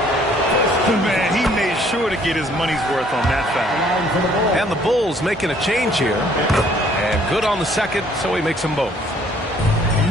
Man, he made sure to get his money's worth on that foul. And the Bulls making a change here. And good on the second, so he makes them both.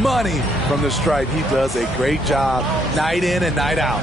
Money from the stripe. He does a great job night in and night out.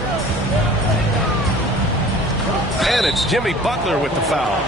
And it's Jimmy Butler with the foul.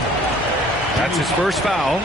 That's his first foul.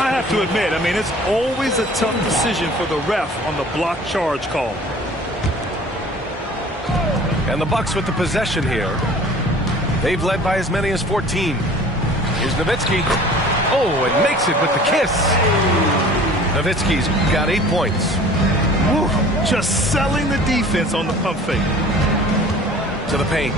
I have to admit, I mean, it's always a tough decision for the ref on the block charge call. And the Bucks with the possession here. They've led by as many as 14. Here's Nowitzki. Oh, and makes it with the kiss. Nowitzki's got 8 points. Woo, just selling the defense on the pump fake. To the paint.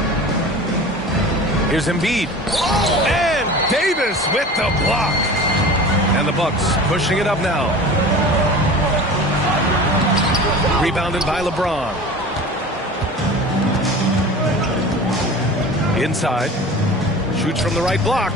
Here's Embiid. And Davis with the block. And the Bucks pushing it up now. Rebounded by LeBron. Inside. Shoots from the right block.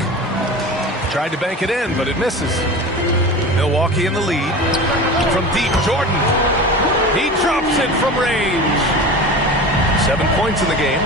Tried to bank it in, but it misses. Milwaukee in the lead. From deep, Jordan. He drops it from range. 7 points in the game.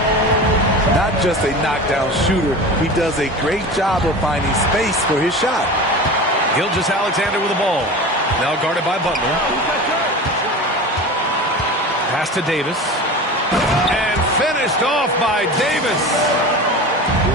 Not just a knockdown shooter, he does a great job of finding space for his shot. Gilgeous-Alexander with the ball. Now guarded by Butler. Pass to Davis. And finished off by Davis.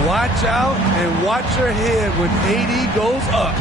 Watch out and watch your head when AD goes up.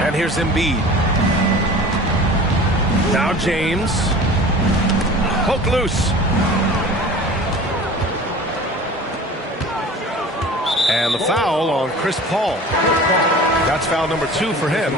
And here's Embiid. Now James. Poke loose. And the foul on Chris Paul. That's foul number 2 for him.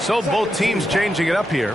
So both teams changing it up here.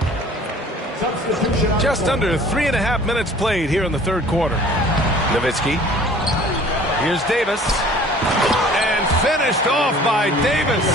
Just under 3.5 minutes played here in the third quarter. Nowitzki. Here's Davis. And finished off by Davis.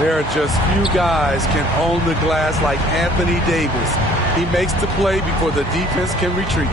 There are just few guys can own the glass like Anthony Davis. He makes the play before the defense can retreat.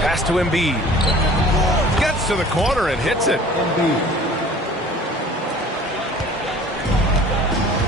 Pass to Embiid. Gets to the corner and hits it.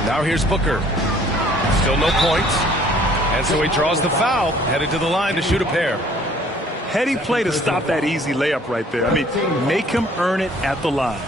Now here's Booker. Still no points. And so he draws the foul, headed to the line to shoot a pair. Heady play to stop that easy layup right there. I mean, make him earn it at the line.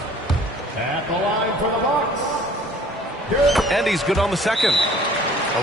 At the line for the Bucks. And he's good on the second.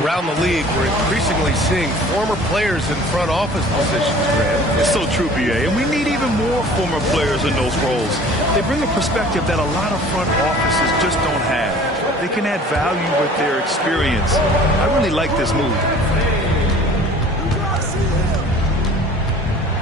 Around the league, we're increasingly seeing former players in front office positions, Grant. It's so true, B.A., and we need even more former players in those roles. They bring a perspective that a lot of front offices just don't have. They can add value with their experience. I really like this move.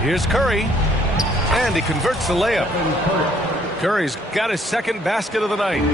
Here's Curry, and he converts the layup. Curry's got his second basket of the night.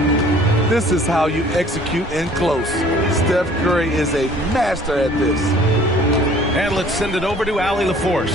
This is how you execute in close. Steph Curry is a master at this. And let's send it over to Allie LaForce.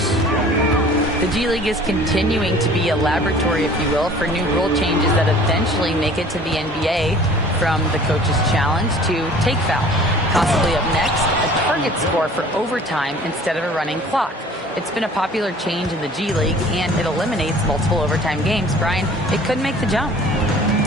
The G League is continuing to be a laboratory, if you will, for new rule changes that eventually make it to the NBA, from the coach's challenge to take foul. Possibly up next, a target score for overtime instead of a running clock. It's been a popular change in the G League, and it eliminates multiple overtime games. Brian, it could make the jump.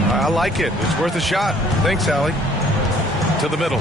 I like it. It's worth a shot. Thanks, Allie. To the middle.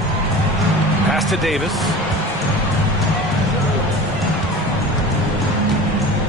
Pass to Davis.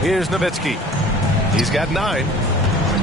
Here's Nowitzki. He's got 9.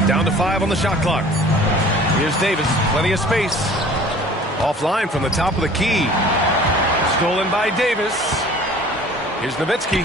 Down to 5 on the shot clock. Here's Davis. Plenty of space. Offline from the top of the key. Stolen by Davis. Here's Nowitzki.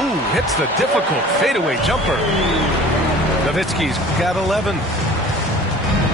Ooh, hits the difficult fadeaway jumper. Nowitzki's got 11.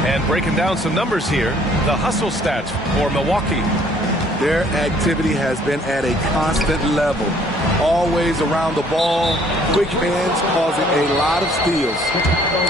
And breaking down some numbers here, the hustle stats for Milwaukee. Their activity has been at a constant level. Always around the ball, quick hands causing a lot of steals.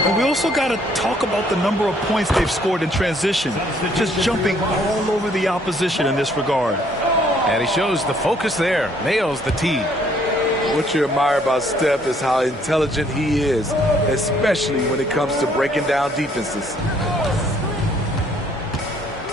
And we also got to talk about the number of points they've scored in transition. Just jumping all over the opposition in this regard. And he shows the focus there. Nails the tee. What you admire about Steph is how intelligent he is, especially when it comes to breaking down defenses.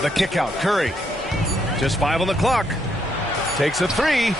The kick out, Curry. Just 5 on the clock. Takes a 3.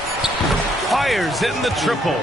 Fires in the triple.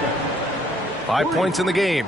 5 points in the game.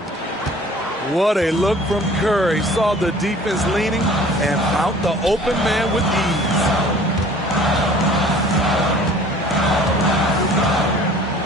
What a look from Curry. Saw the defense leaning and found the open man with ease.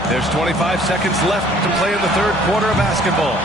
There's 25 seconds left to play in the third quarter of basketball.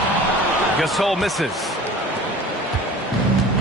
Gasol misses.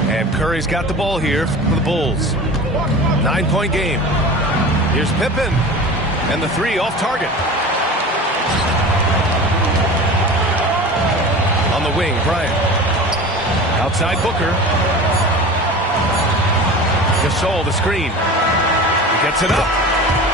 And Curry's got the ball here for the Bulls. 9-point game. Here's Pippen. And the 3 off target. On the wing, Bryant. Outside Booker. Gasol, the screen. He gets it up.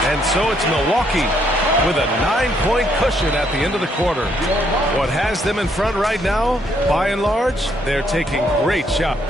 And so it's Milwaukee with a 9-point cushion at the end of the quarter. What has them in front right now, by and large, they're taking great shots.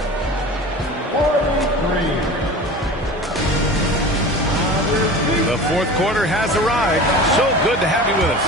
The fourth quarter has arrived. So good to have you with us.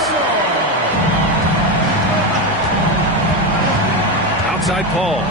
Outside Paul.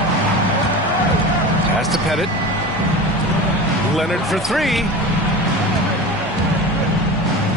Pass to Pettit. Leonard for three.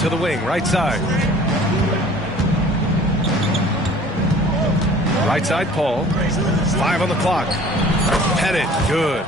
To the wing, right side. Right side, Paul. 5 on the clock. Pettit, good.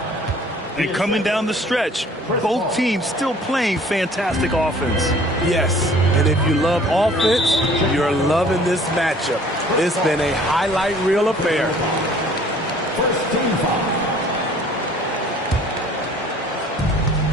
And coming down the stretch, both teams still playing fantastic offense. Yes, and if you love offense, you're loving this matchup. It's been a highlight reel affair.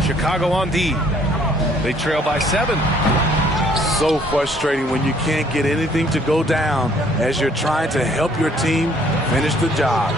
Chicago on D. They trail by 7. So frustrating when you can't get anything to go down as you're trying to help your team finish the job.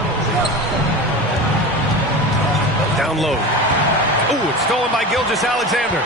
Down low. Ooh, it's stolen by Gilgeous-Alexander.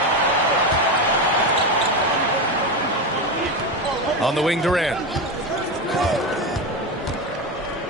On the wing, Durant.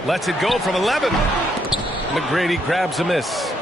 Lets it go from 11. McGrady grabs a miss.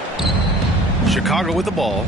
Chicago with the ball.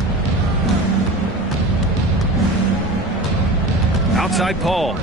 Outside Paul.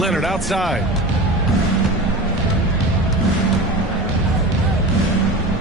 Leonard outside.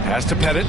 Pass to Pettit.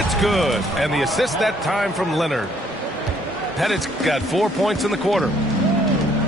It's good. And the assist that time from Leonard. Pettit's got 4 points in the quarter.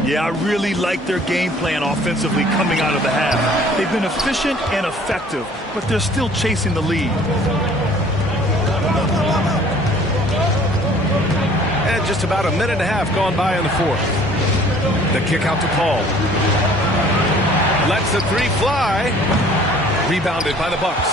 Yeah, I really like their game plan offensively coming out of the half. They've been efficient and effective, but they're still chasing the lead. And just about a minute and a half gone by in the fourth. The kick out to Paul. Lets the three fly. Rebounded by the Bucks.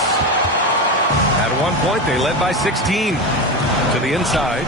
At one point, they led by 16. To the inside.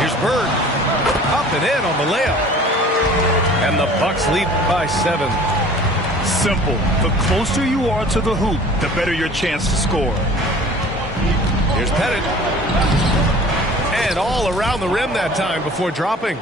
Here's Bird. Up and in on the layup. And the Bucks lead by 7. Simple. The closer you are to the hoop, the better your chance to score. Here's Pettit. And all around the rim that time before dropping.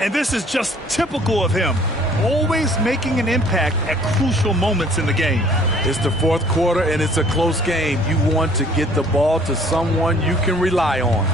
And this is just typical of him. Always making an impact at crucial moments in the game. It's the fourth quarter and it's a close game. You want to get the ball to someone you can rely on.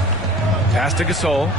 Pass to Gasol.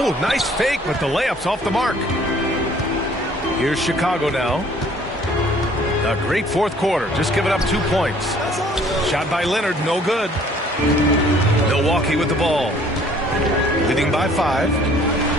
Oh, nice fake, but the layup's off the mark. Here's Chicago now. A great fourth quarter, just giving up 2 points. Shot by Leonard, no good. Milwaukee with the ball. Leading by 5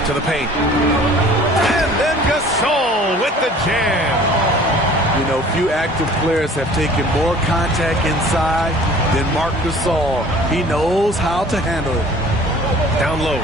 to the paint. And then Gasol with the jam. You know, few active players have taken more contact inside than Marc Gasol. He knows how to handle it. Down low.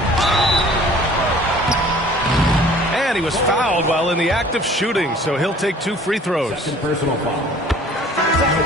And he was fouled while in the act of shooting, so he'll take 2 free throws. Personal foul.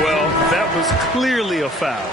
Well, that was clearly a foul.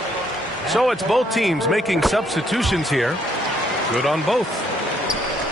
So it's both teams making substitutions here. Good on both.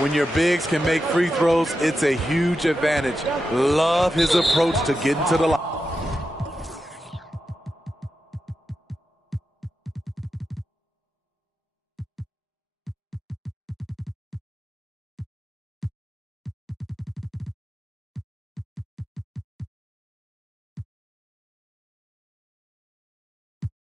When your bigs can make free throws, it's a huge advantage. Love his approach to getting to the line.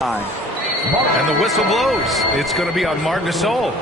And the whistle blows. It's going to be on Marc Gasol.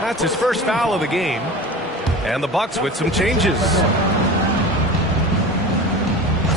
That's his first foul of the game. And the Bucks with some changes.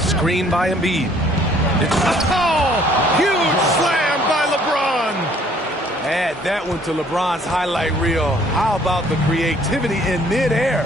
Screen by Embiid. Huge slam by LeBron. Add that one to LeBron's highlight reel. How about the creativity in midair?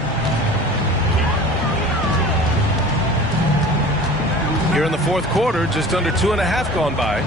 Here in the fourth quarter, just under 2.5 gone by.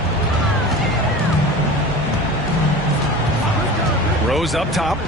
Rose up top.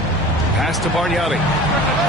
Pass to Bargnani.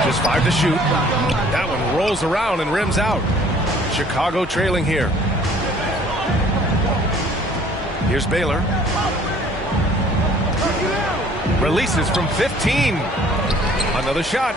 Just 5 to shoot. That one rolls around and rims out. Chicago trailing here. Here's Baylor. Releases from 15. Another shot.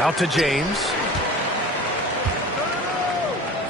Out to James.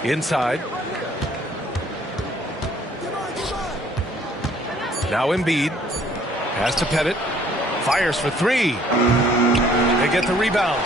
Inside. Now Embiid. Pass to Pettit. Fires for three. They get the rebound.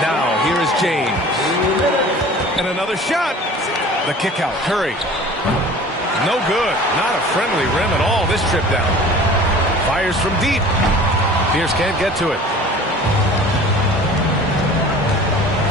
Now here is James. And another shot. The kick out. Curry. No good. Not a friendly rim at all this trip down. Fires from deep. Pierce can't get to it.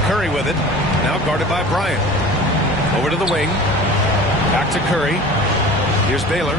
Curry with it. Now guarded by Bryant. Over to the wing. Back to Curry. Here's Baylor.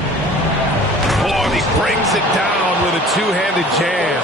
Oh, and he brings it down with a two-handed jam.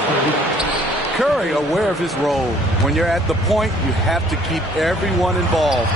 Curry aware of his role. When you're at the point, you have to keep everyone involved.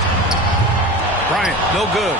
Bryant, no good.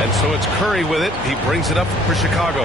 And so it's Curry with it. He brings it up for Chicago.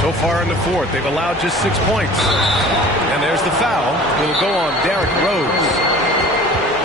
So far in the fourth, they've allowed just 6 points. And there's the foul. It'll go on Derrick Rose.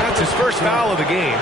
That's his first foul of the game.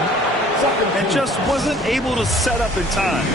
And just wasn't able to set up in time.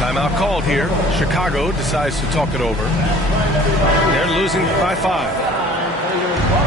Timeout called here. Chicago decides to talk it over. They're losing by 5.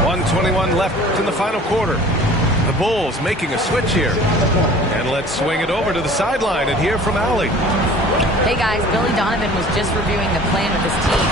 1:21 left in the final quarter. The Bulls making a switch here. And let's swing it over to the sideline and hear from Allie. Hey guys, Billy Donovan was just reviewing the plan with his team.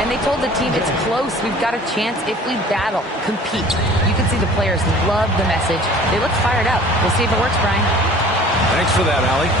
And they told the team it's close. We've got a chance if we battle, compete. You can see the players love the message. They look fired up. We'll see if it works, Brian. Thanks for that, Allie.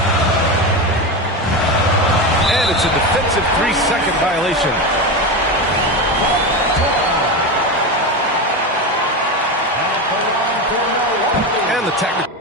And it's a defensive 3-second violation. And the technical.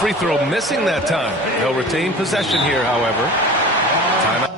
Free throw missing that time. They'll retain possession here, however. Timeout.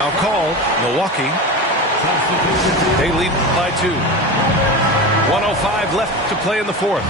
Now called. Milwaukee. They lead by 2. 1:05 left to play in the fourth.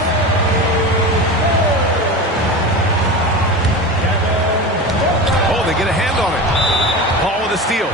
Oh, they get a hand on it. Paul with a steal.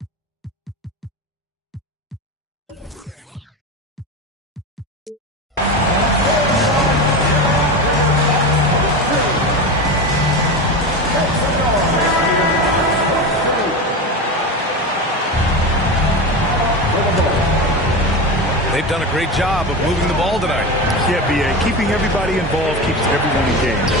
They've done a great job of moving the ball tonight. Yeah, B.A. Keeping everybody involved keeps everyone engaged.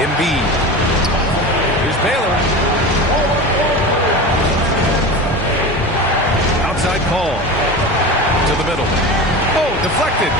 Embiid. Here's Baylor. Outside call. To the middle. Oh, deflected.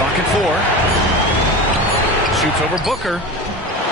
Clock at 4. Shoots over Booker.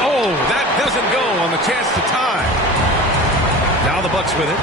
Oh, that doesn't go on the chance to tie. Now the Bucks with it.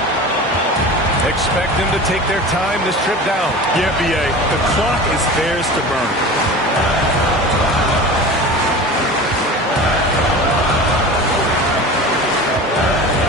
Expect them to take their time this trip down. Yeah, B.A. The clock is theirs to burn.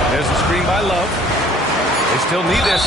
There's a screen by Love. They still need this.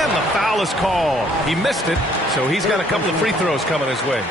And the foul is called. He missed it, so he's got a couple of free throws coming his way.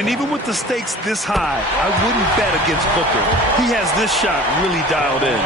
And even with the stakes this high, I wouldn't bet against Booker. He has this shot really dialed in.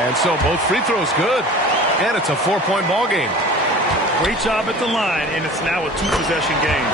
And so both free throws good. And it's a 4-point ball game. Great job at the line, and it's now a 2-possession game.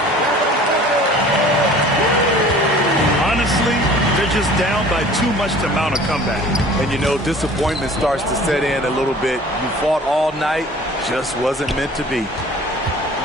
Honestly, they're just down by too much to mount a comeback. And you know, disappointment starts to set in a little bit. You fought all night, just wasn't meant to be.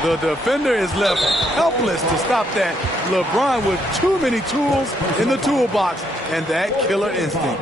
The defender is left helpless to stop that. LeBron with too many tools in the toolbox and that killer instinct.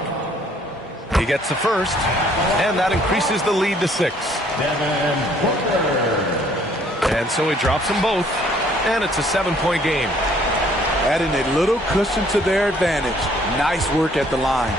He gets the first, and that increases the lead to 6. And so he drops them both, and it's a 7-point game. adding a little cushion to their advantage. Nice work at the line.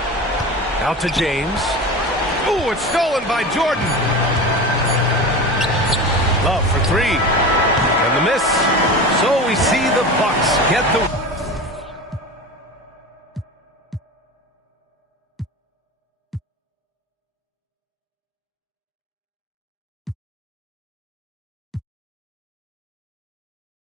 Out to James. Ooh, it's stolen by Jordan. Love for three. And the miss. So we see the Bucks get the...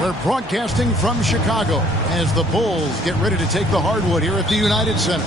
We're broadcasting from Chicago as the Bulls get ready to take the hardwood here at the United Center.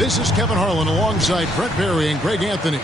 This is Kevin Harlan alongside Brent Barry and Greg Anthony.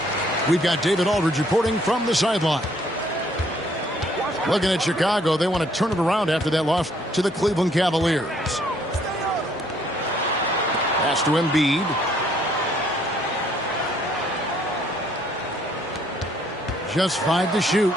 We've got David Aldridge reporting from the sideline. Looking at Chicago, they want to turn it around after that loss to the Cleveland Cavaliers. Pass to Embiid. Just 5 to shoot.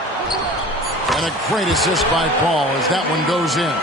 And a great assist by Paul as that one goes in.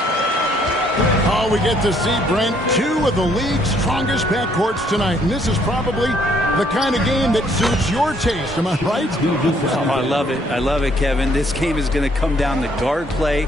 Oh, we get to see, Brent, 2 of the league's strongest backcourts tonight. And this is probably the kind of game that suits your taste. Am I right? Oh, I love it. I love it, Kevin. This game is going to come down to guard play.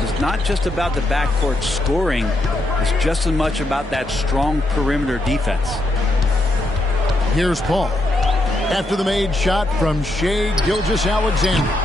It's not just about the backcourt scoring. It's just as much about that strong perimeter defense. Here's Paul. After the made shot from Shai Gilgeous-Alexander.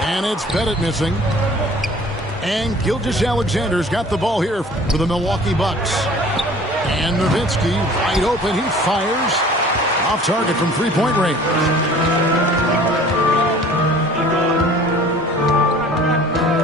And it's Pettit missing. And Gilgeous-Alexander's got the ball here for the Milwaukee Bucks. And Nowitzki wide open. He fires off target from three-point range.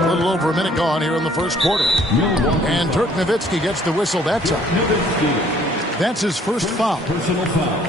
A little over a minute gone here in the first quarter. And Dirk Nowitzki gets the whistle that time. That's his first foul. Personal foul.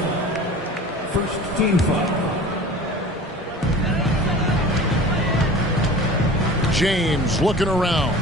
First team foul. James looking around.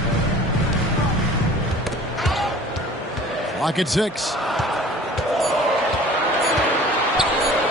Clock at 6.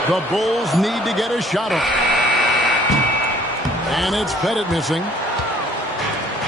The Bulls need to get a shot off. And it's Pettit missing.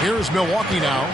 Here's Milwaukee now.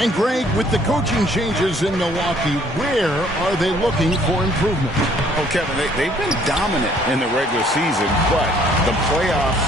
And Greg, with the coaching changes in Milwaukee, where are they looking for improvement? Oh, Kevin, they've been dominant in the regular season, but the playoffs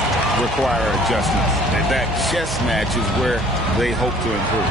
require adjustments. And that chess match is where they hope to improve.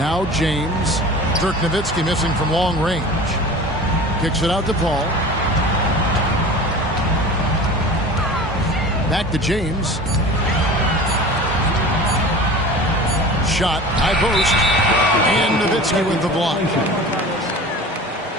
Now James. Dirk Nowitzki missing from long range. Kicks it out to Paul. Back to James. Shot, high post, and Nowitzki with the block.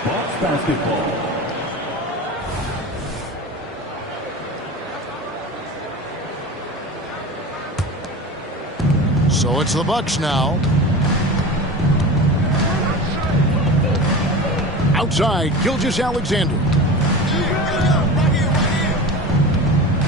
Bucks basketball. So it's the Bucks now. Outside, Gilgeous-Alexander.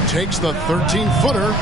Takes the 13-footer.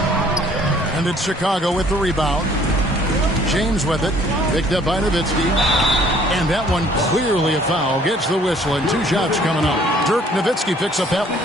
And it's Chicago with the rebound. James with it. Picked up by Nowitzki. And that one clearly a foul. Gets the whistle and 2 shots coming up. Dirk Nowitzki picks up that one.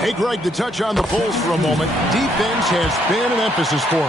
Hey, Greg, to touch on the Bulls for a moment. Defense has been an emphasis for them.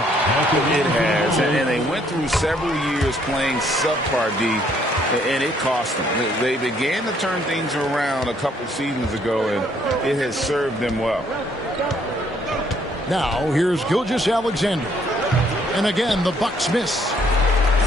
It has. And they went through several years playing subpar D, and it cost them. They began to turn things around a couple seasons ago, and it has served them well. Now, here's Gilgeous-Alexander. And again, the Bucks miss.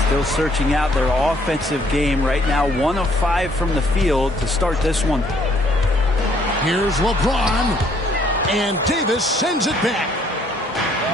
Still searching out their offensive game right now. 1 of 5 from the field to start this one. Here's LeBron. And Davis sends it back.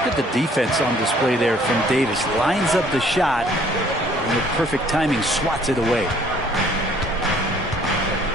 Look at the defense on display there from Davis. Lines up the shot. And with perfect timing, swats it away.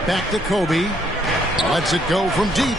Back to Kobe. Lets it go from deep.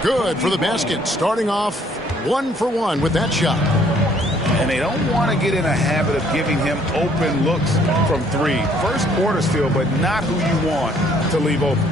Good for the basket. Starting off 1 for 1 with that shot. And they don't want to get in a habit of giving him open looks from 3. First quarter still, but not who you want to leave open.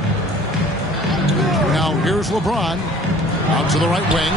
Now here's LeBron. Out to the right wing.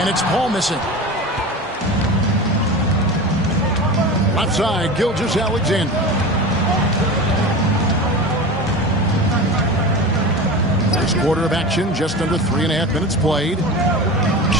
And it's Paul missing. Left side, Gilgeous-Alexander. First quarter of action, just under 3.5 minutes played.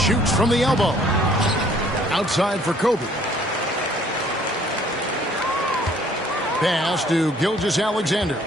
Shoots from the elbow. Outside for Kobe. Pass to Gilgeous-Alexander.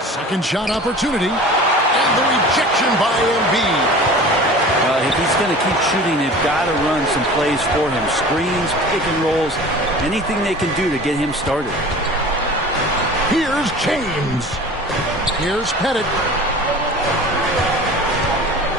Second shot opportunity. And the rejection by Embiid. If he's going to keep shooting, they've got to run some plays for him. Screens, pick and rolls, anything they can do to get him started. Here's James. Here's Pettit.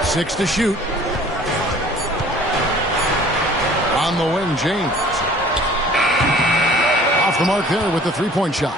6 to shoot. On the wing, James. Off the mark there with the 3-point shot.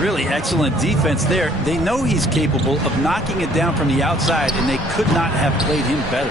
Really excellent defense there. They know he's capable of knocking it down from the outside, and they could not have played him better.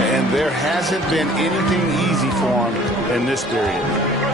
And there hasn't been anything easy for him in this period.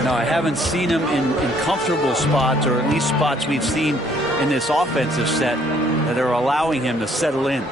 No, I haven't seen him in comfortable spots, or at least spots we've seen in this offensive set that are allowing him to settle in.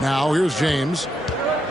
Now here's James.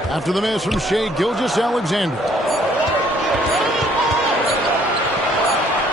After the miss from Shai Gilgeous-Alexander.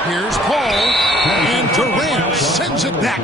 Here's Paul. And Durant sends it back.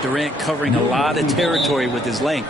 Durant covering a lot of territory with his length.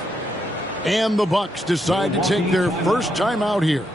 And the Bucks decide to take their first time out here.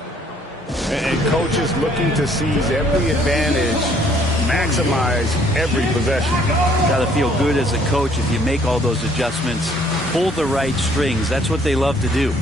And coaches looking to seize every advantage, maximize every possession. Got to feel good as a coach if you make all those adjustments, pull the right strings. That's what they love to do.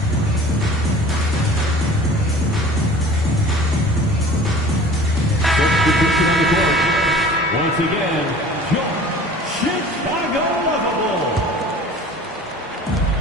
Once again, Chicago Bulls.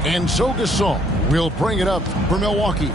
And so Gasol will bring it up for Milwaukee.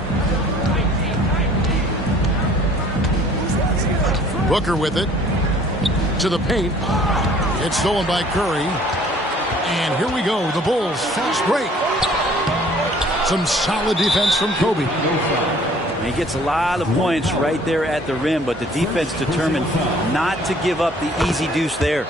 Booker with it. To the paint. It's stolen by Curry. And here we go. The Bulls fast break. Some solid defense from Kobe. He gets a lot of points right there at the rim, but the defense determined not to give up the easy deuce there.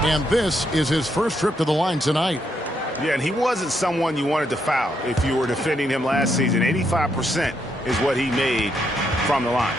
And this is his first trip to the line tonight. Yeah, and he wasn't someone you wanted to foul if you were defending him last season. 85% is what he made from the line.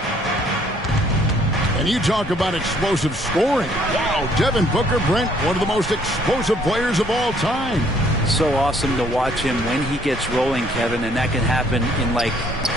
And you talk about explosive scoring. Wow, Devin Booker, Brent, one of the most explosive players of all time. So awesome to watch him when he gets rolling, Kevin, and that can happen in like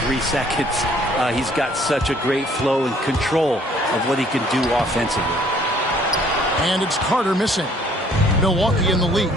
3 seconds. He's got such a great flow and control of what he can do offensively. And it's Carter missing. Milwaukee in the lead.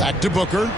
Back to Booker.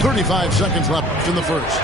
.35 seconds left in the first.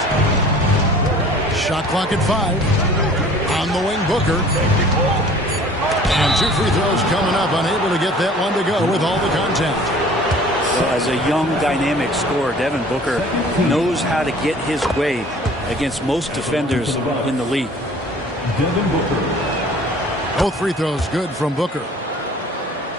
Shot clock at 5. On the wing, Booker. And 2 free throws coming up. Unable to get that one to go with all the contact. Well, as a young, dynamic scorer, Devin Booker knows how to get his way against most defenders in the league. Both free throws good from Booker.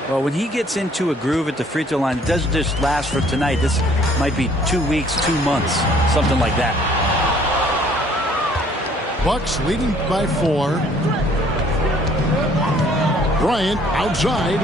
Well, when he gets into a groove at the free throw line, it doesn't just last for tonight. This might be 2 weeks, 2 months, something like that. Bucks leading by 4. Bryant outside.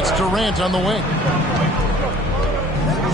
It's Durant on the wing.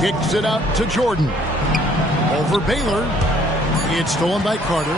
Kicks it out to Jordan. Over Baylor. It's stolen by Carter.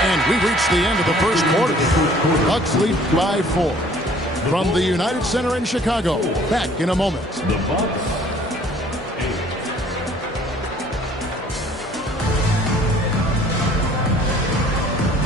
And we reach the end of the first quarter. Bucks lead by 4. From the United Center in Chicago. Back in a moment.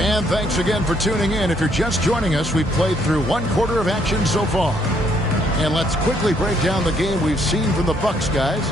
And thanks again for tuning in. If you're just joining us, we've played through 1 quarter of action so far. And let's quickly break down the game we've seen from the Bucks, guys.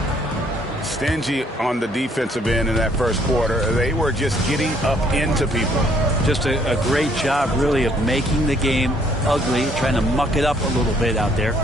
Stingy on the defensive end in that first quarter. They were just getting up into people. Just a great job, really, of making the game ugly, trying to muck it up a little bit out there.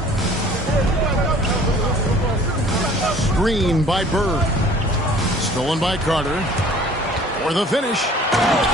Screen by Bird. Stolen by Carter. For the finish.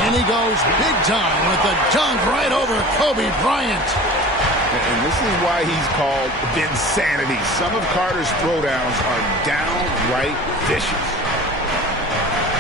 And he goes big time with the dunk right over Kobe Bryant. And this is why he's called Vinsanity. Some of Carter's throwdowns are downright vicious.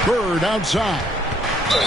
Bird outside.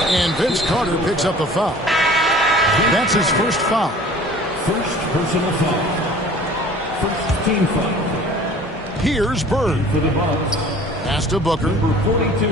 And Vince Carter picks up the foul. That's his first foul. First personal foul. First team foul. Here's Bird. For the Bucks. Pass to Booker. Number 42,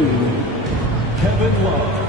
Kevin Love.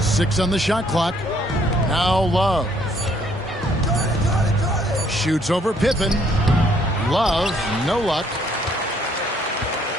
6 on the shot clock. Now Love. Shoots over Pippen. Love, no luck.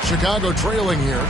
Chicago trailing here.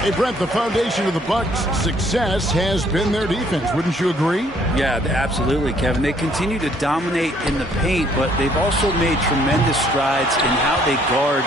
Hey, Brent, the foundation of the Bucks' success has been their defense. Wouldn't you agree? Yeah, absolutely, Kevin. They continue to dominate in the paint, but they've also made tremendous strides in how they guard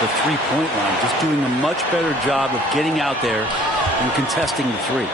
the three-point line, just doing a much better job of getting out there and contesting the three.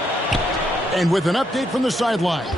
And with an update from the sidelines,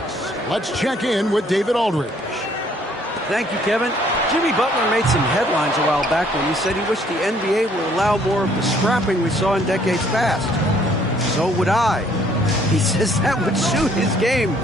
let's check in with David Aldridge. Thank you, Kevin. Jimmy Butler made some headlines a while back when he said he wished the NBA would allow more of the scrapping we saw in decades past. So would I. He says that would suit his game.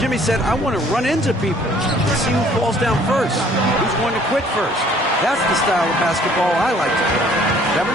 Jimmy said, I want to run into people and see who falls down first, who's going to quit first. That's the style of basketball I like to play. Kevin?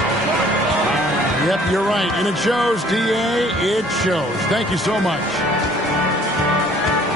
Yep, you're right. And it shows, D.A. It shows. Thank you so much.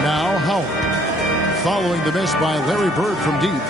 Now, Howard. Following the miss by Larry Bird from deep.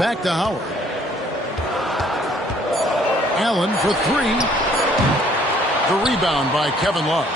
Back to Howard. Allen for 3. The rebound by Kevin Love.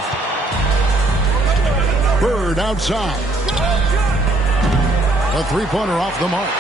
Bird outside. A three-pointer off the mark.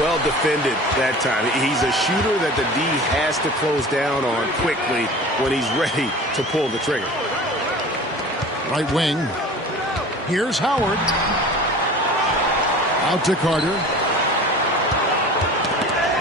Well defended that time. He's a shooter that the D has to close down on quickly when he's ready to pull the trigger. Right wing. Here's Howard. Out to Carter.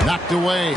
Knocked away.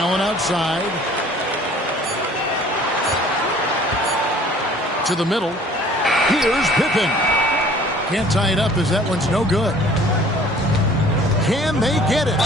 Allen outside. To the middle. Here's Pippen. Can't tie it up as that one's no good. Can they get it?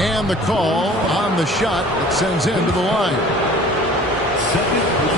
And the call on the shot that sends him to the line.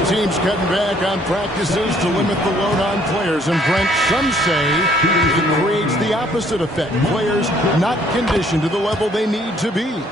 Teams cutting back on practices to limit the load on players. And Brent, some say it creates the opposite effect. Players not conditioned to the level they need to be.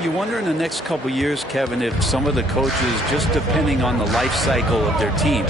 You wonder in the next couple years, Kevin, if some of the coaches, just depending on the life cycle of their team,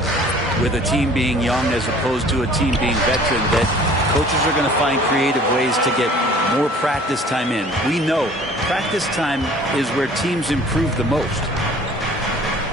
with a team being young as opposed to a team being veteran, that coaches are going to find creative ways to get more practice time in. We know practice time is where teams improve the most.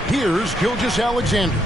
Here's Gilgeous-Alexander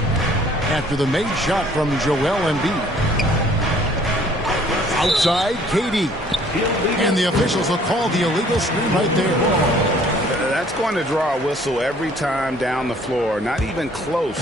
after the made shot from Joel Embiid. Outside, KD. And the officials will call the illegal screen right there. That's going to draw a whistle every time down the floor. Not even close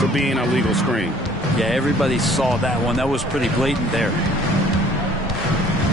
to being a legal screen. Yeah, everybody saw that one. That was pretty blatant there.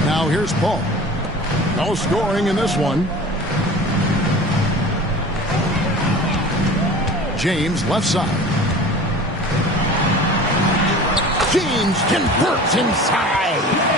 Now here's Paul. No scoring in this one. James left side. James converts inside.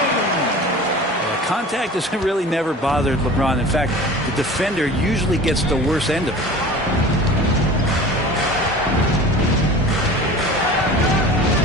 Contact has really never bothered LeBron. In fact, the defender usually gets the worst end of it.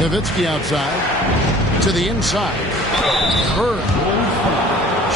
Nowitzki outside to the inside. Bird.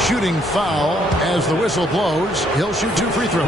Shooting foul as the whistle blows. He'll shoot 2 free throws.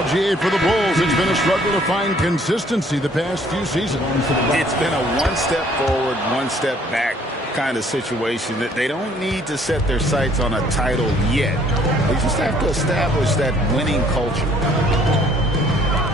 LGA for the Bulls. It's been a struggle to find consistency the past few seasons. It's been a one step forward, one step back kind of situation. That they don't need to set their sights on a title yet. They just have to establish that winning culture.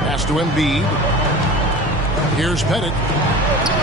Pass to Embiid. Here's Pettit.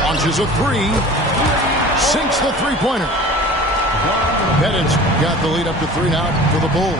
Launches a three. Sinks the three-pointer. Pettit's got the lead up to 3 now for the Bulls.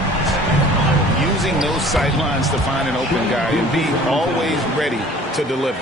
Using those sidelines to find an open guy and be always ready to deliver.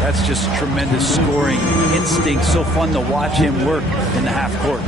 That's just tremendous scoring instinct. So fun to watch him work in the half court.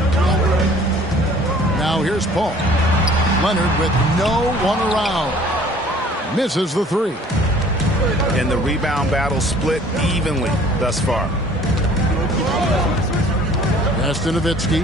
Now here's Paul. Leonard with no one around. Misses the three. And the rebound battle split evenly thus far. Pass to Nowitzki.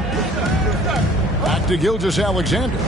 Back to Gilgeous-Alexander.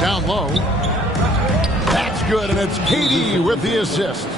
Down low. That's good, and it's KD with the assist.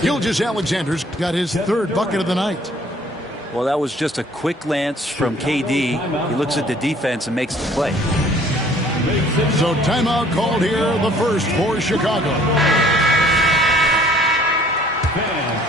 Gilgeous-Alexander's got his 3rd bucket of the night. Well, that was just a quick glance from KD. He looks at the defense and makes the play. So timeout called here, the first for Chicago.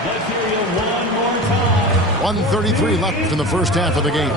Let's hear you one more time. 1:33 left in the first half of the game.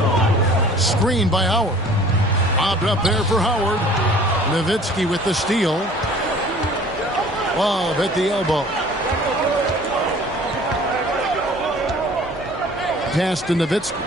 Screen by Howard. Bobbed up there for Howard. Nowitzki with the steal. Love at the elbow. Pass to Nowitzki.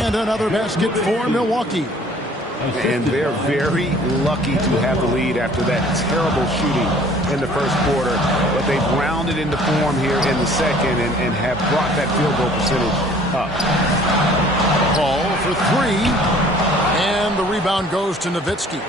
And another basket for Milwaukee. And they're very lucky to have the lead after that terrible shooting in the first quarter. But they've rounded into form here in the second and have brought that field goal percentage up. Paul for 3. And the rebound goes to Nowitzki.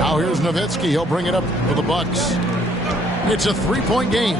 Now here's Nowitzki. He'll bring it up for the Bucks. It's a 3-point game.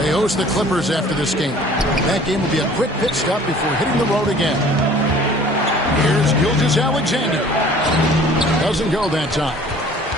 They host the Clippers after this game. That game will be a quick pit stop before hitting the road again. Here's Gilgeous-Alexander. Doesn't go that time.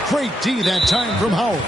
Great D that time from Howard.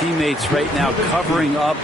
Teammates right now covering up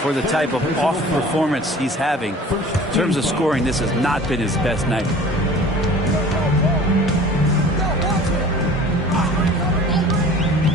for the type of off performance he's having. In terms of scoring, this has not been his best night.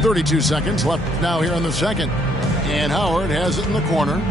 .32 seconds left now here in the second. And Howard has it in the corner.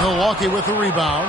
Milwaukee with the rebound.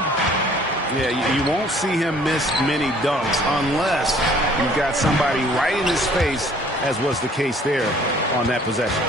Yeah, you won't see him miss many dunks unless you've got somebody right in his face, as was the case there on that possession.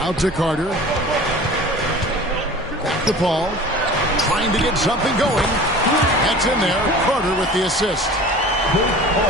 Out to Carter. Back to Paul. Trying to get something going. That's in there. Carter with the assist.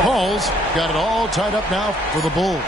Paul's got it all tied up now for the Bulls.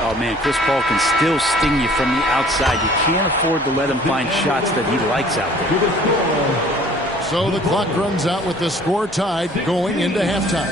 Oh, man, Chris Paul can still sting you from the outside. You can't afford to let him find shots that he likes out there. So the clock runs out with the score tied going into halftime.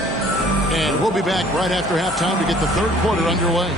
And we'll be back right after halftime to get the third quarter underway.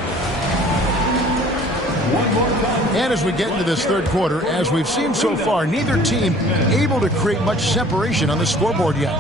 And as we get into this third quarter, as we've seen so far, neither team able to create much separation on the scoreboard yet.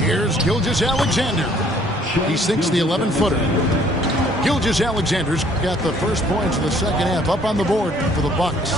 Here's Gilgeous-Alexander. He sinks the 11-footer. Gilgeous-Alexander's got the first points of the second half up on the board for the Bucks.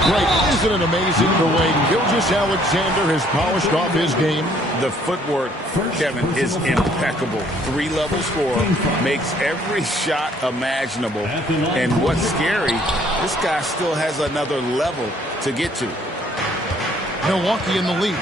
Right, isn't it amazing the way Gilgeous-Alexander has polished off his game? The footwork, Kevin, is impeccable. 3-level scorer, makes every shot imaginable. And what's scary, this guy still has another level to get to. Milwaukee in the lead.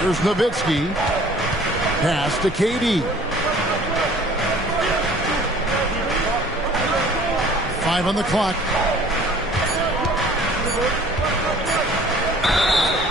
Here's Nowitzki. Pass to KD. 5 on the clock.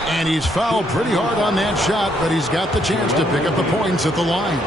And he's fouled pretty hard on that shot, but he's got the chance to pick up the points at the line.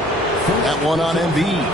That one on Embiid.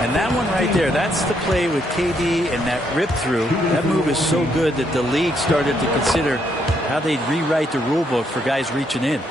And that one right there, that's the play with KD and that rip through. That move is so good that the league started to consider how they'd rewrite the rule book for guys reaching in.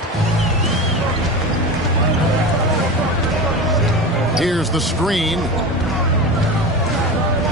Here's the screen.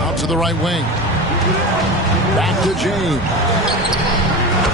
Out to the right wing. Back to James.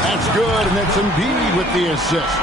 That's good, and it's Embiid with the assist.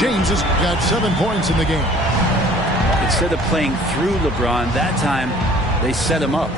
James has got 7 points in the game. Instead of playing through LeBron, that time they set him up.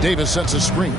Davis sets a screen.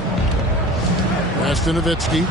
Pass to Nowitzki.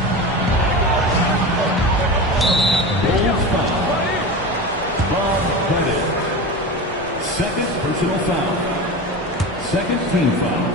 Bob Bennett. Second personal foul. Second team foul.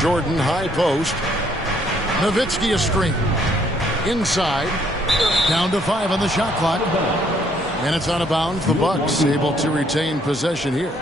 Jordan high post. Nowitzki a screen. Inside. Down to 5 on the shot clock. And it's out of bounds. The Bucks able to retain possession here.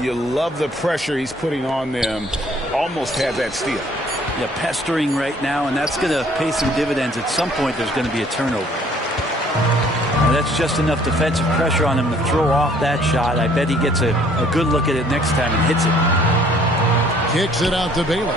You love the pressure he's putting on them. Almost had that steal. Yeah, pestering right now, and that's going to pay some dividends. At some point, there's going to be a turnover. And that's just enough defensive pressure on him to throw off that shot. I bet he gets a good look at it next time and hits it. Kicks it out to Baylor.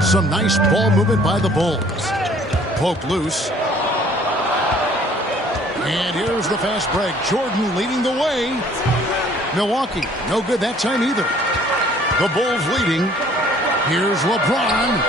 Some nice ball movement by the Bulls. Poked loose. And here's the fast break. Jordan leading the way. Milwaukee, no good that time either. The Bulls leading. Here's LeBron.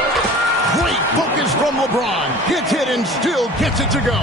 Great focus from LeBron. Gets hit and still gets it to go.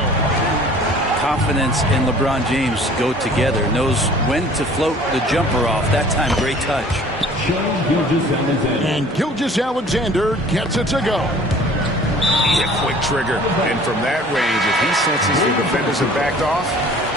Confidence and LeBron James go together. Knows when to float the jumper off. That time, great touch. And Gilgeous-Alexander gets it to go. Yeah, quick trigger. And from that range, if he senses the defenders have backed off,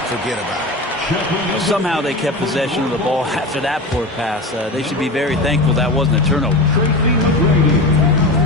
forget about it. Somehow they kept possession of the ball after that poor pass. They should be very thankful that wasn't a turnover.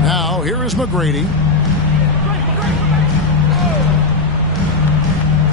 Now, here is McGrady.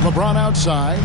LeBron outside.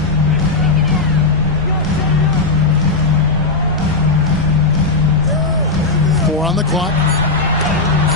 Four on the clock.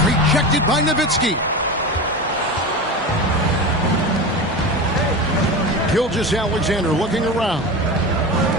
Rejected by Nowitzki. Gilgeous-Alexander looking around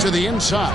to the inside.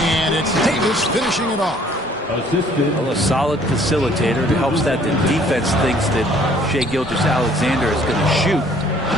And it's Davis finishing it off. Well, a solid facilitator. It helps that the defense thinks that Shai Gilgeous-Alexander is going to shoot,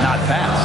not pass.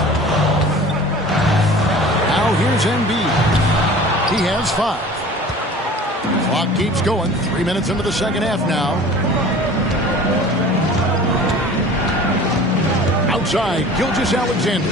Now here's Embiid. He has 5. Clock keeps going. 3 minutes into the second half now. Outside, Gilgeous-Alexander.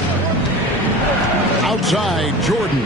Outside, Jordan.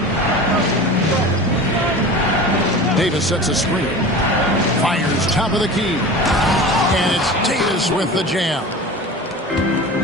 Davis sets a screen. Fires top of the key. And it's Davis with the jam.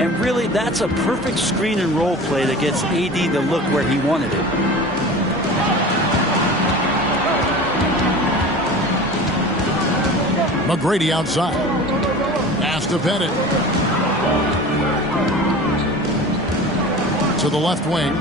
And really, that's a perfect screen and roll play that gets AD to look where he wanted it. McGrady outside. Pass to Bennett. To the left wing.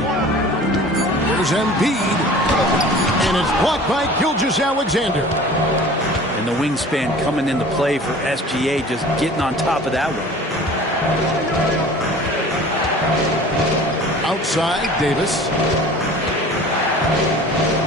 Here's Embiid. And it's blocked by Gilgeous-Alexander. And the wingspan coming into play for SGA, just getting on top of that one. Outside, Davis.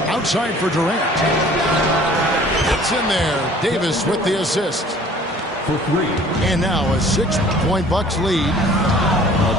Outside for Durant. It's in there. Davis with the assist. For 3. And now a 6-point Bucks lead.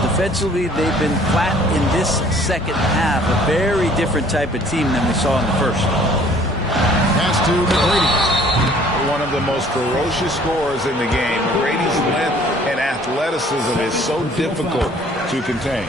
Defensively, they've been flat in this second half. A very different type of team than we saw in the first. Pass to McGrady. One of the most ferocious scorers in the game. McGrady's length and athleticism is so difficult to contain.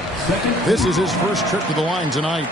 This is his first trip to the line tonight.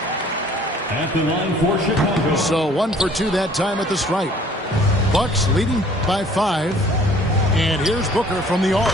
At the line for Chicago. So 1 for 2 that time at the stripe. Bucks leading by 5. And here's Booker from the arc.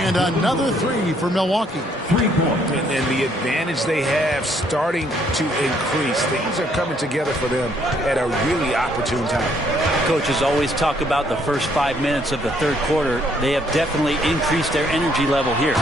And another 3 for Milwaukee. 3 points. And the advantage they have starting to increase. Things are coming together for them at a really opportune time. Coaches always talk about the first 5 minutes of the third quarter. They have definitely increased their energy level here.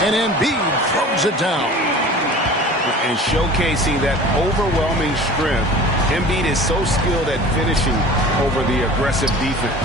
And Embiid throws it down. And showcasing that overwhelming strength. Embiid is so skilled at finishing over the aggressive defense.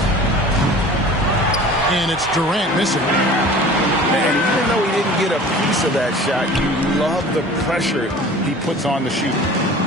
And it's Durant missing. And even though he didn't get a piece of that shot, you love the pressure he puts on the shooter.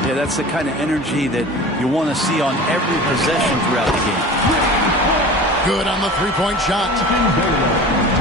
Yeah, that's the kind of energy that you want to see on every possession throughout the game. Good on the 3-point shot.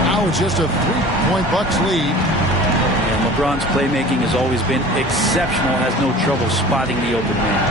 Now it's just a 3-point Bucks lead. And LeBron's playmaking has always been exceptional. Has no trouble spotting the open man.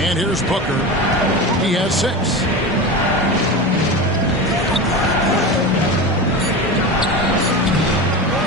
And here's Booker. He has 6.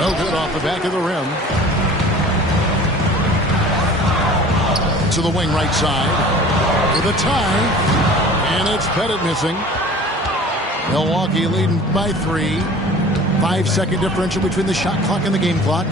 No good off the back of the rim. To the wing right side. With a tie. And it's Pettit missing. Milwaukee leading by 3. 5-second differential between the shot clock and the game clock.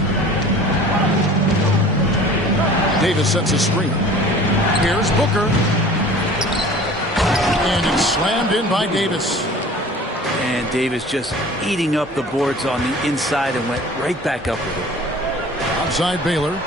Davis sets a screen. Here's Booker. And it's slammed in by Davis. And Davis just eating up the boards on the inside and went right back up with it. Outside Baylor.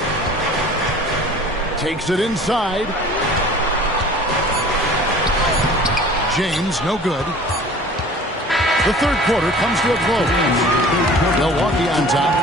Takes it inside. James, no good. The third quarter comes to a close. Milwaukee on top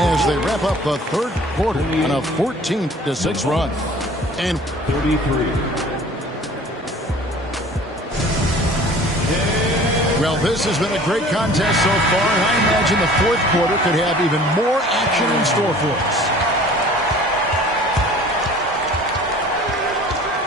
as they wrap up the third quarter on a 14-6 run. And 33. Well, this has been a great contest so far, and I imagine the fourth quarter could have even more action in store for us.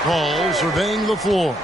Ball surveying the floor.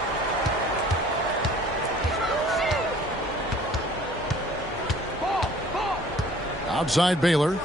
Outside Baylor.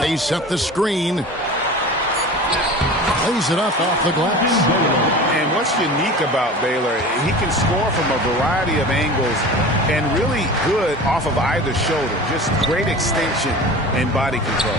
They set the screen. Lays it up off the glass. And what's unique about Baylor, he can score from a variety of angles and really good off of either shoulder. Just great extension and body control.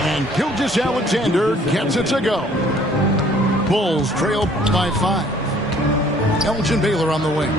And Gilgeous-Alexander gets it to go. Bulls trail by 5. Elgin Baylor on the wing.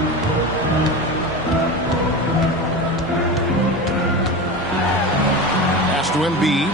Pass to Embiid.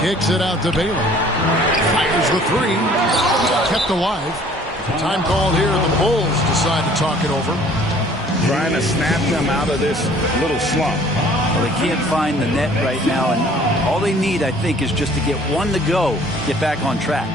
Kicks it out to Baylor. Fires the 3. Kept alive. Time called here. The Bulls decide to talk it over. Trying to snap them out of this little slump. Well, they can't find the net right now, and all they need, I think, is just to get one to go, get back on track.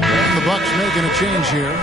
And the Bucks making a change here.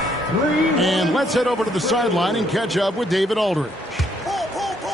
And let's head over to the sideline and catch up with David Aldridge.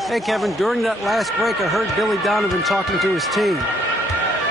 Hey, Kevin, during that last break, I heard Billy Donovan talking to his team.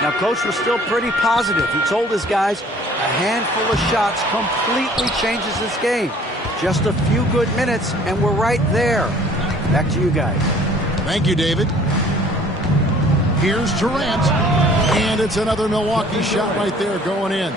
Now, Coach was still pretty positive. He told his guys a handful of shots completely changes this game. Just a few good minutes, and we're right there. Back to you guys. Thank you, David. Here's Durant. And it's another Milwaukee shot right there going in.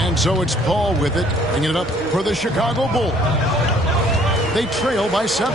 And so it's Paul with it, bringing it up for the Chicago Bulls. They trail by 7.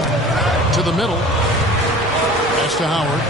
To the middle. Pass to Howard.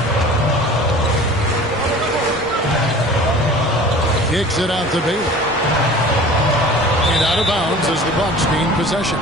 Kicks it out to Baylor. And out of bounds as the Bucks gain possession.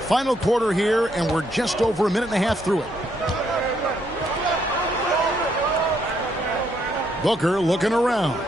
Final quarter here, and we're just over a minute and a half through it. Booker looking around.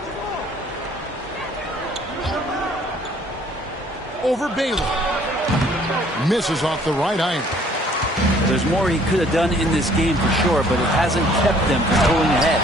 Over Baylor. Misses off the right iron. There's more he could have done in this game for sure, but it hasn't kept them from pulling ahead.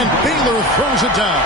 And Baylor throws it down.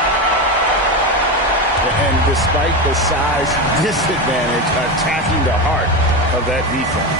And despite the size disadvantage, attacking the heart of that defense.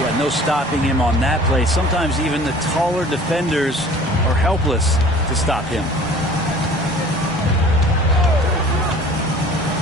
Yeah, no stopping him on that play. Sometimes even the taller defenders are helpless to stop him.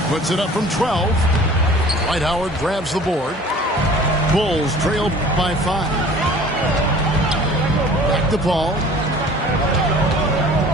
Puts it up from 12. Dwight Howard grabs the board. Bulls trail by 5. Back to Paul.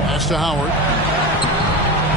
Pass to Howard.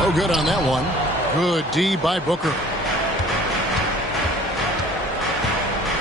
No good on that one. Good D by Booker.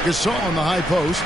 Gasol on the high post.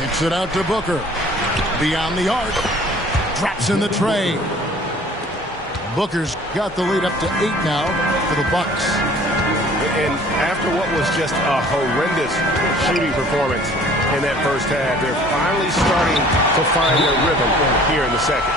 Kicks it out to Booker. Beyond the arc. Drops in the tray. Booker's got the lead up to 8 now for the Bucks. And after what was just a horrendous shooting performance in that first half, they're finally starting to find their rhythm here in the second.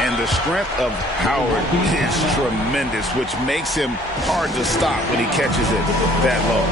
And the strength of Howard is tremendous, which makes him hard to stop when he catches it that low.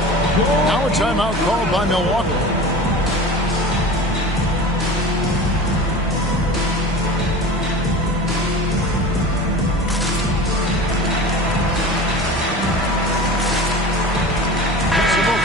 Now a timeout called by Milwaukee.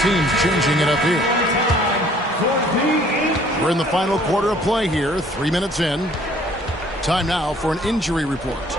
Teams changing it up here. We're in the final quarter of play here. 3 minutes in. Time now for an injury report.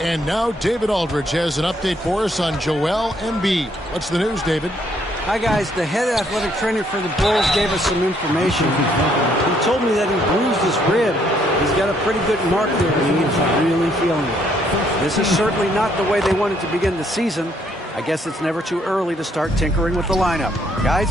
And now David Aldridge has an update for us on Joel Embiid. What's the news, David? Hi, guys. The head athletic trainer for the Bulls gave us some information. He told me that he bruised his rib. He's got a pretty good mark there, and he is really feeling it. This is certainly not the way they wanted to begin the season. I guess it's never too early to start tinkering with the lineup. Guys?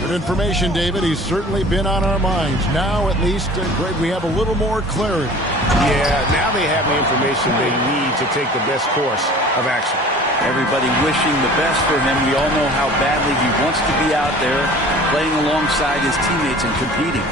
Good information, David. He's certainly been on our minds. Now, at least, Greg, we have a little more clarity. Yeah, now they have the information they need to take the best course of action. Everybody wishing the best for him. We all know how badly he wants to be out there playing alongside his teammates and competing.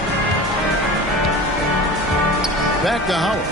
Back to Howard.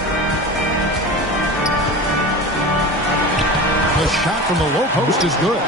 The shot from the low post is good.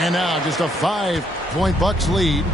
And now just a 5-point Bucks lead.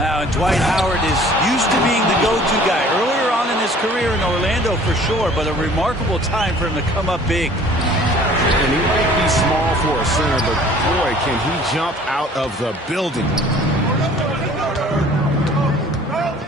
Now, Dwight Howard is used to being the go-to guy. Earlier on in his career in Orlando for sure, but a remarkable time for him to come up big. And he might be small for a center, but boy, can he jump out of the building.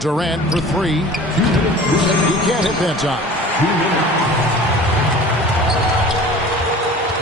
Durant for three. He can't hit that time.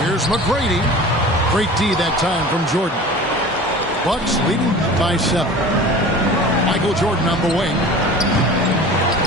Here's McGrady. Great D that time from Jordan. Bucks leading by 7. Michael Jordan on the wing.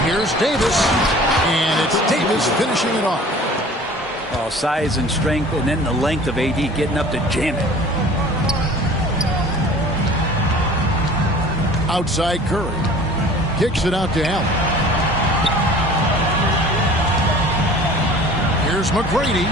Here's Davis. And it's Davis finishing it off. Oh, size and strength, and then the length of AD getting up to jam it. Outside Curry. Kicks it out to Allen. Here's McGrady.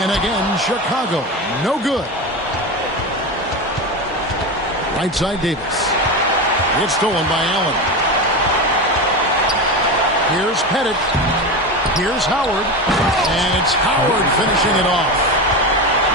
And again, Chicago. No good. Right side Davis. It's stolen by Allen. Here's Pettit. Here's Howard. And it's Howard finishing it off.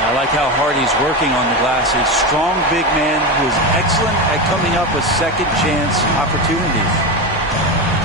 I like how hard he's working on the glass. A strong big man who is excellent at coming up with second chance opportunities.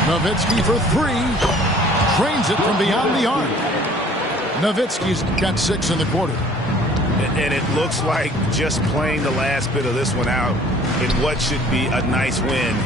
Nowitzki for three. Trains it from beyond the arc. Nowitzki's got 6 in the quarter. And it looks like just playing the last bit of this one out in what should be a nice win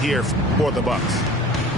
here for the Bucks.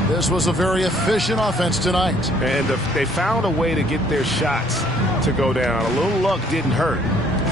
This was a very efficient offense tonight. And they found a way to get their shots to go down. A little luck didn't hurt.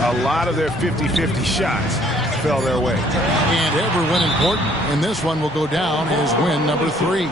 A lot of their 50-50 shots fell their way. And every win important. And this one will go down as win number 3.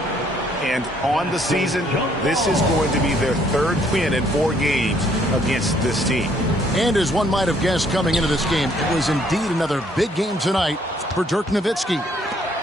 And on the season, this is going to be their 3rd win in 4 games against this team. And as one might have guessed coming into this game, it was indeed another big game tonight for Dirk Nowitzki.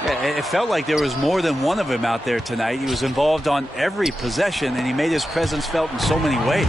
Yeah, it felt like there was more than one of him out there tonight. He was involved on every possession, and he made his presence felt in so many ways.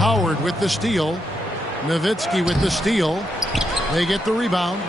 Howard with the steal. Nowitzki with the steal. They get the rebound.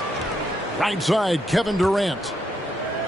Right side, Kevin Durant.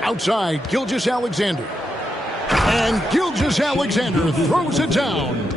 Outside, Gilgeous-Alexander. And Gilgeous-Alexander throws it down.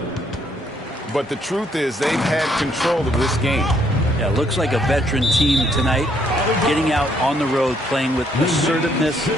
But the truth is they've had control of this game. Yeah, looks like a veteran team tonight. Getting out on the road, playing with assertiveness,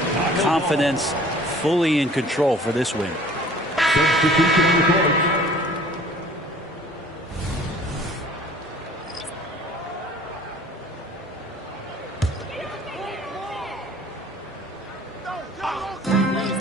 confidence, fully in control for this win.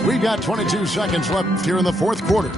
We got 22 seconds left here in the 4th quarter.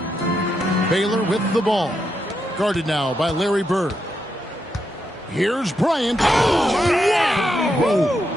Baylor with the ball. Guarded now by Larry Bird. Here's Bryant. Oh, wow!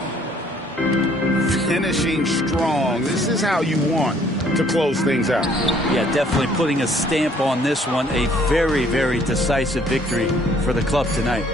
Finishing strong. This is how you want to close things out. Yeah, definitely putting a stamp on this one. A very, very decisive victory for the club tonight.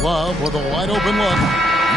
Love with a wide open look.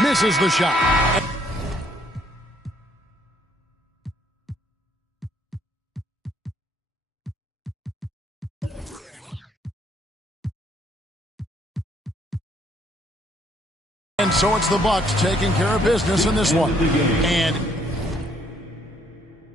Misses the shot. And so it's the Bucks taking care of business in this one. And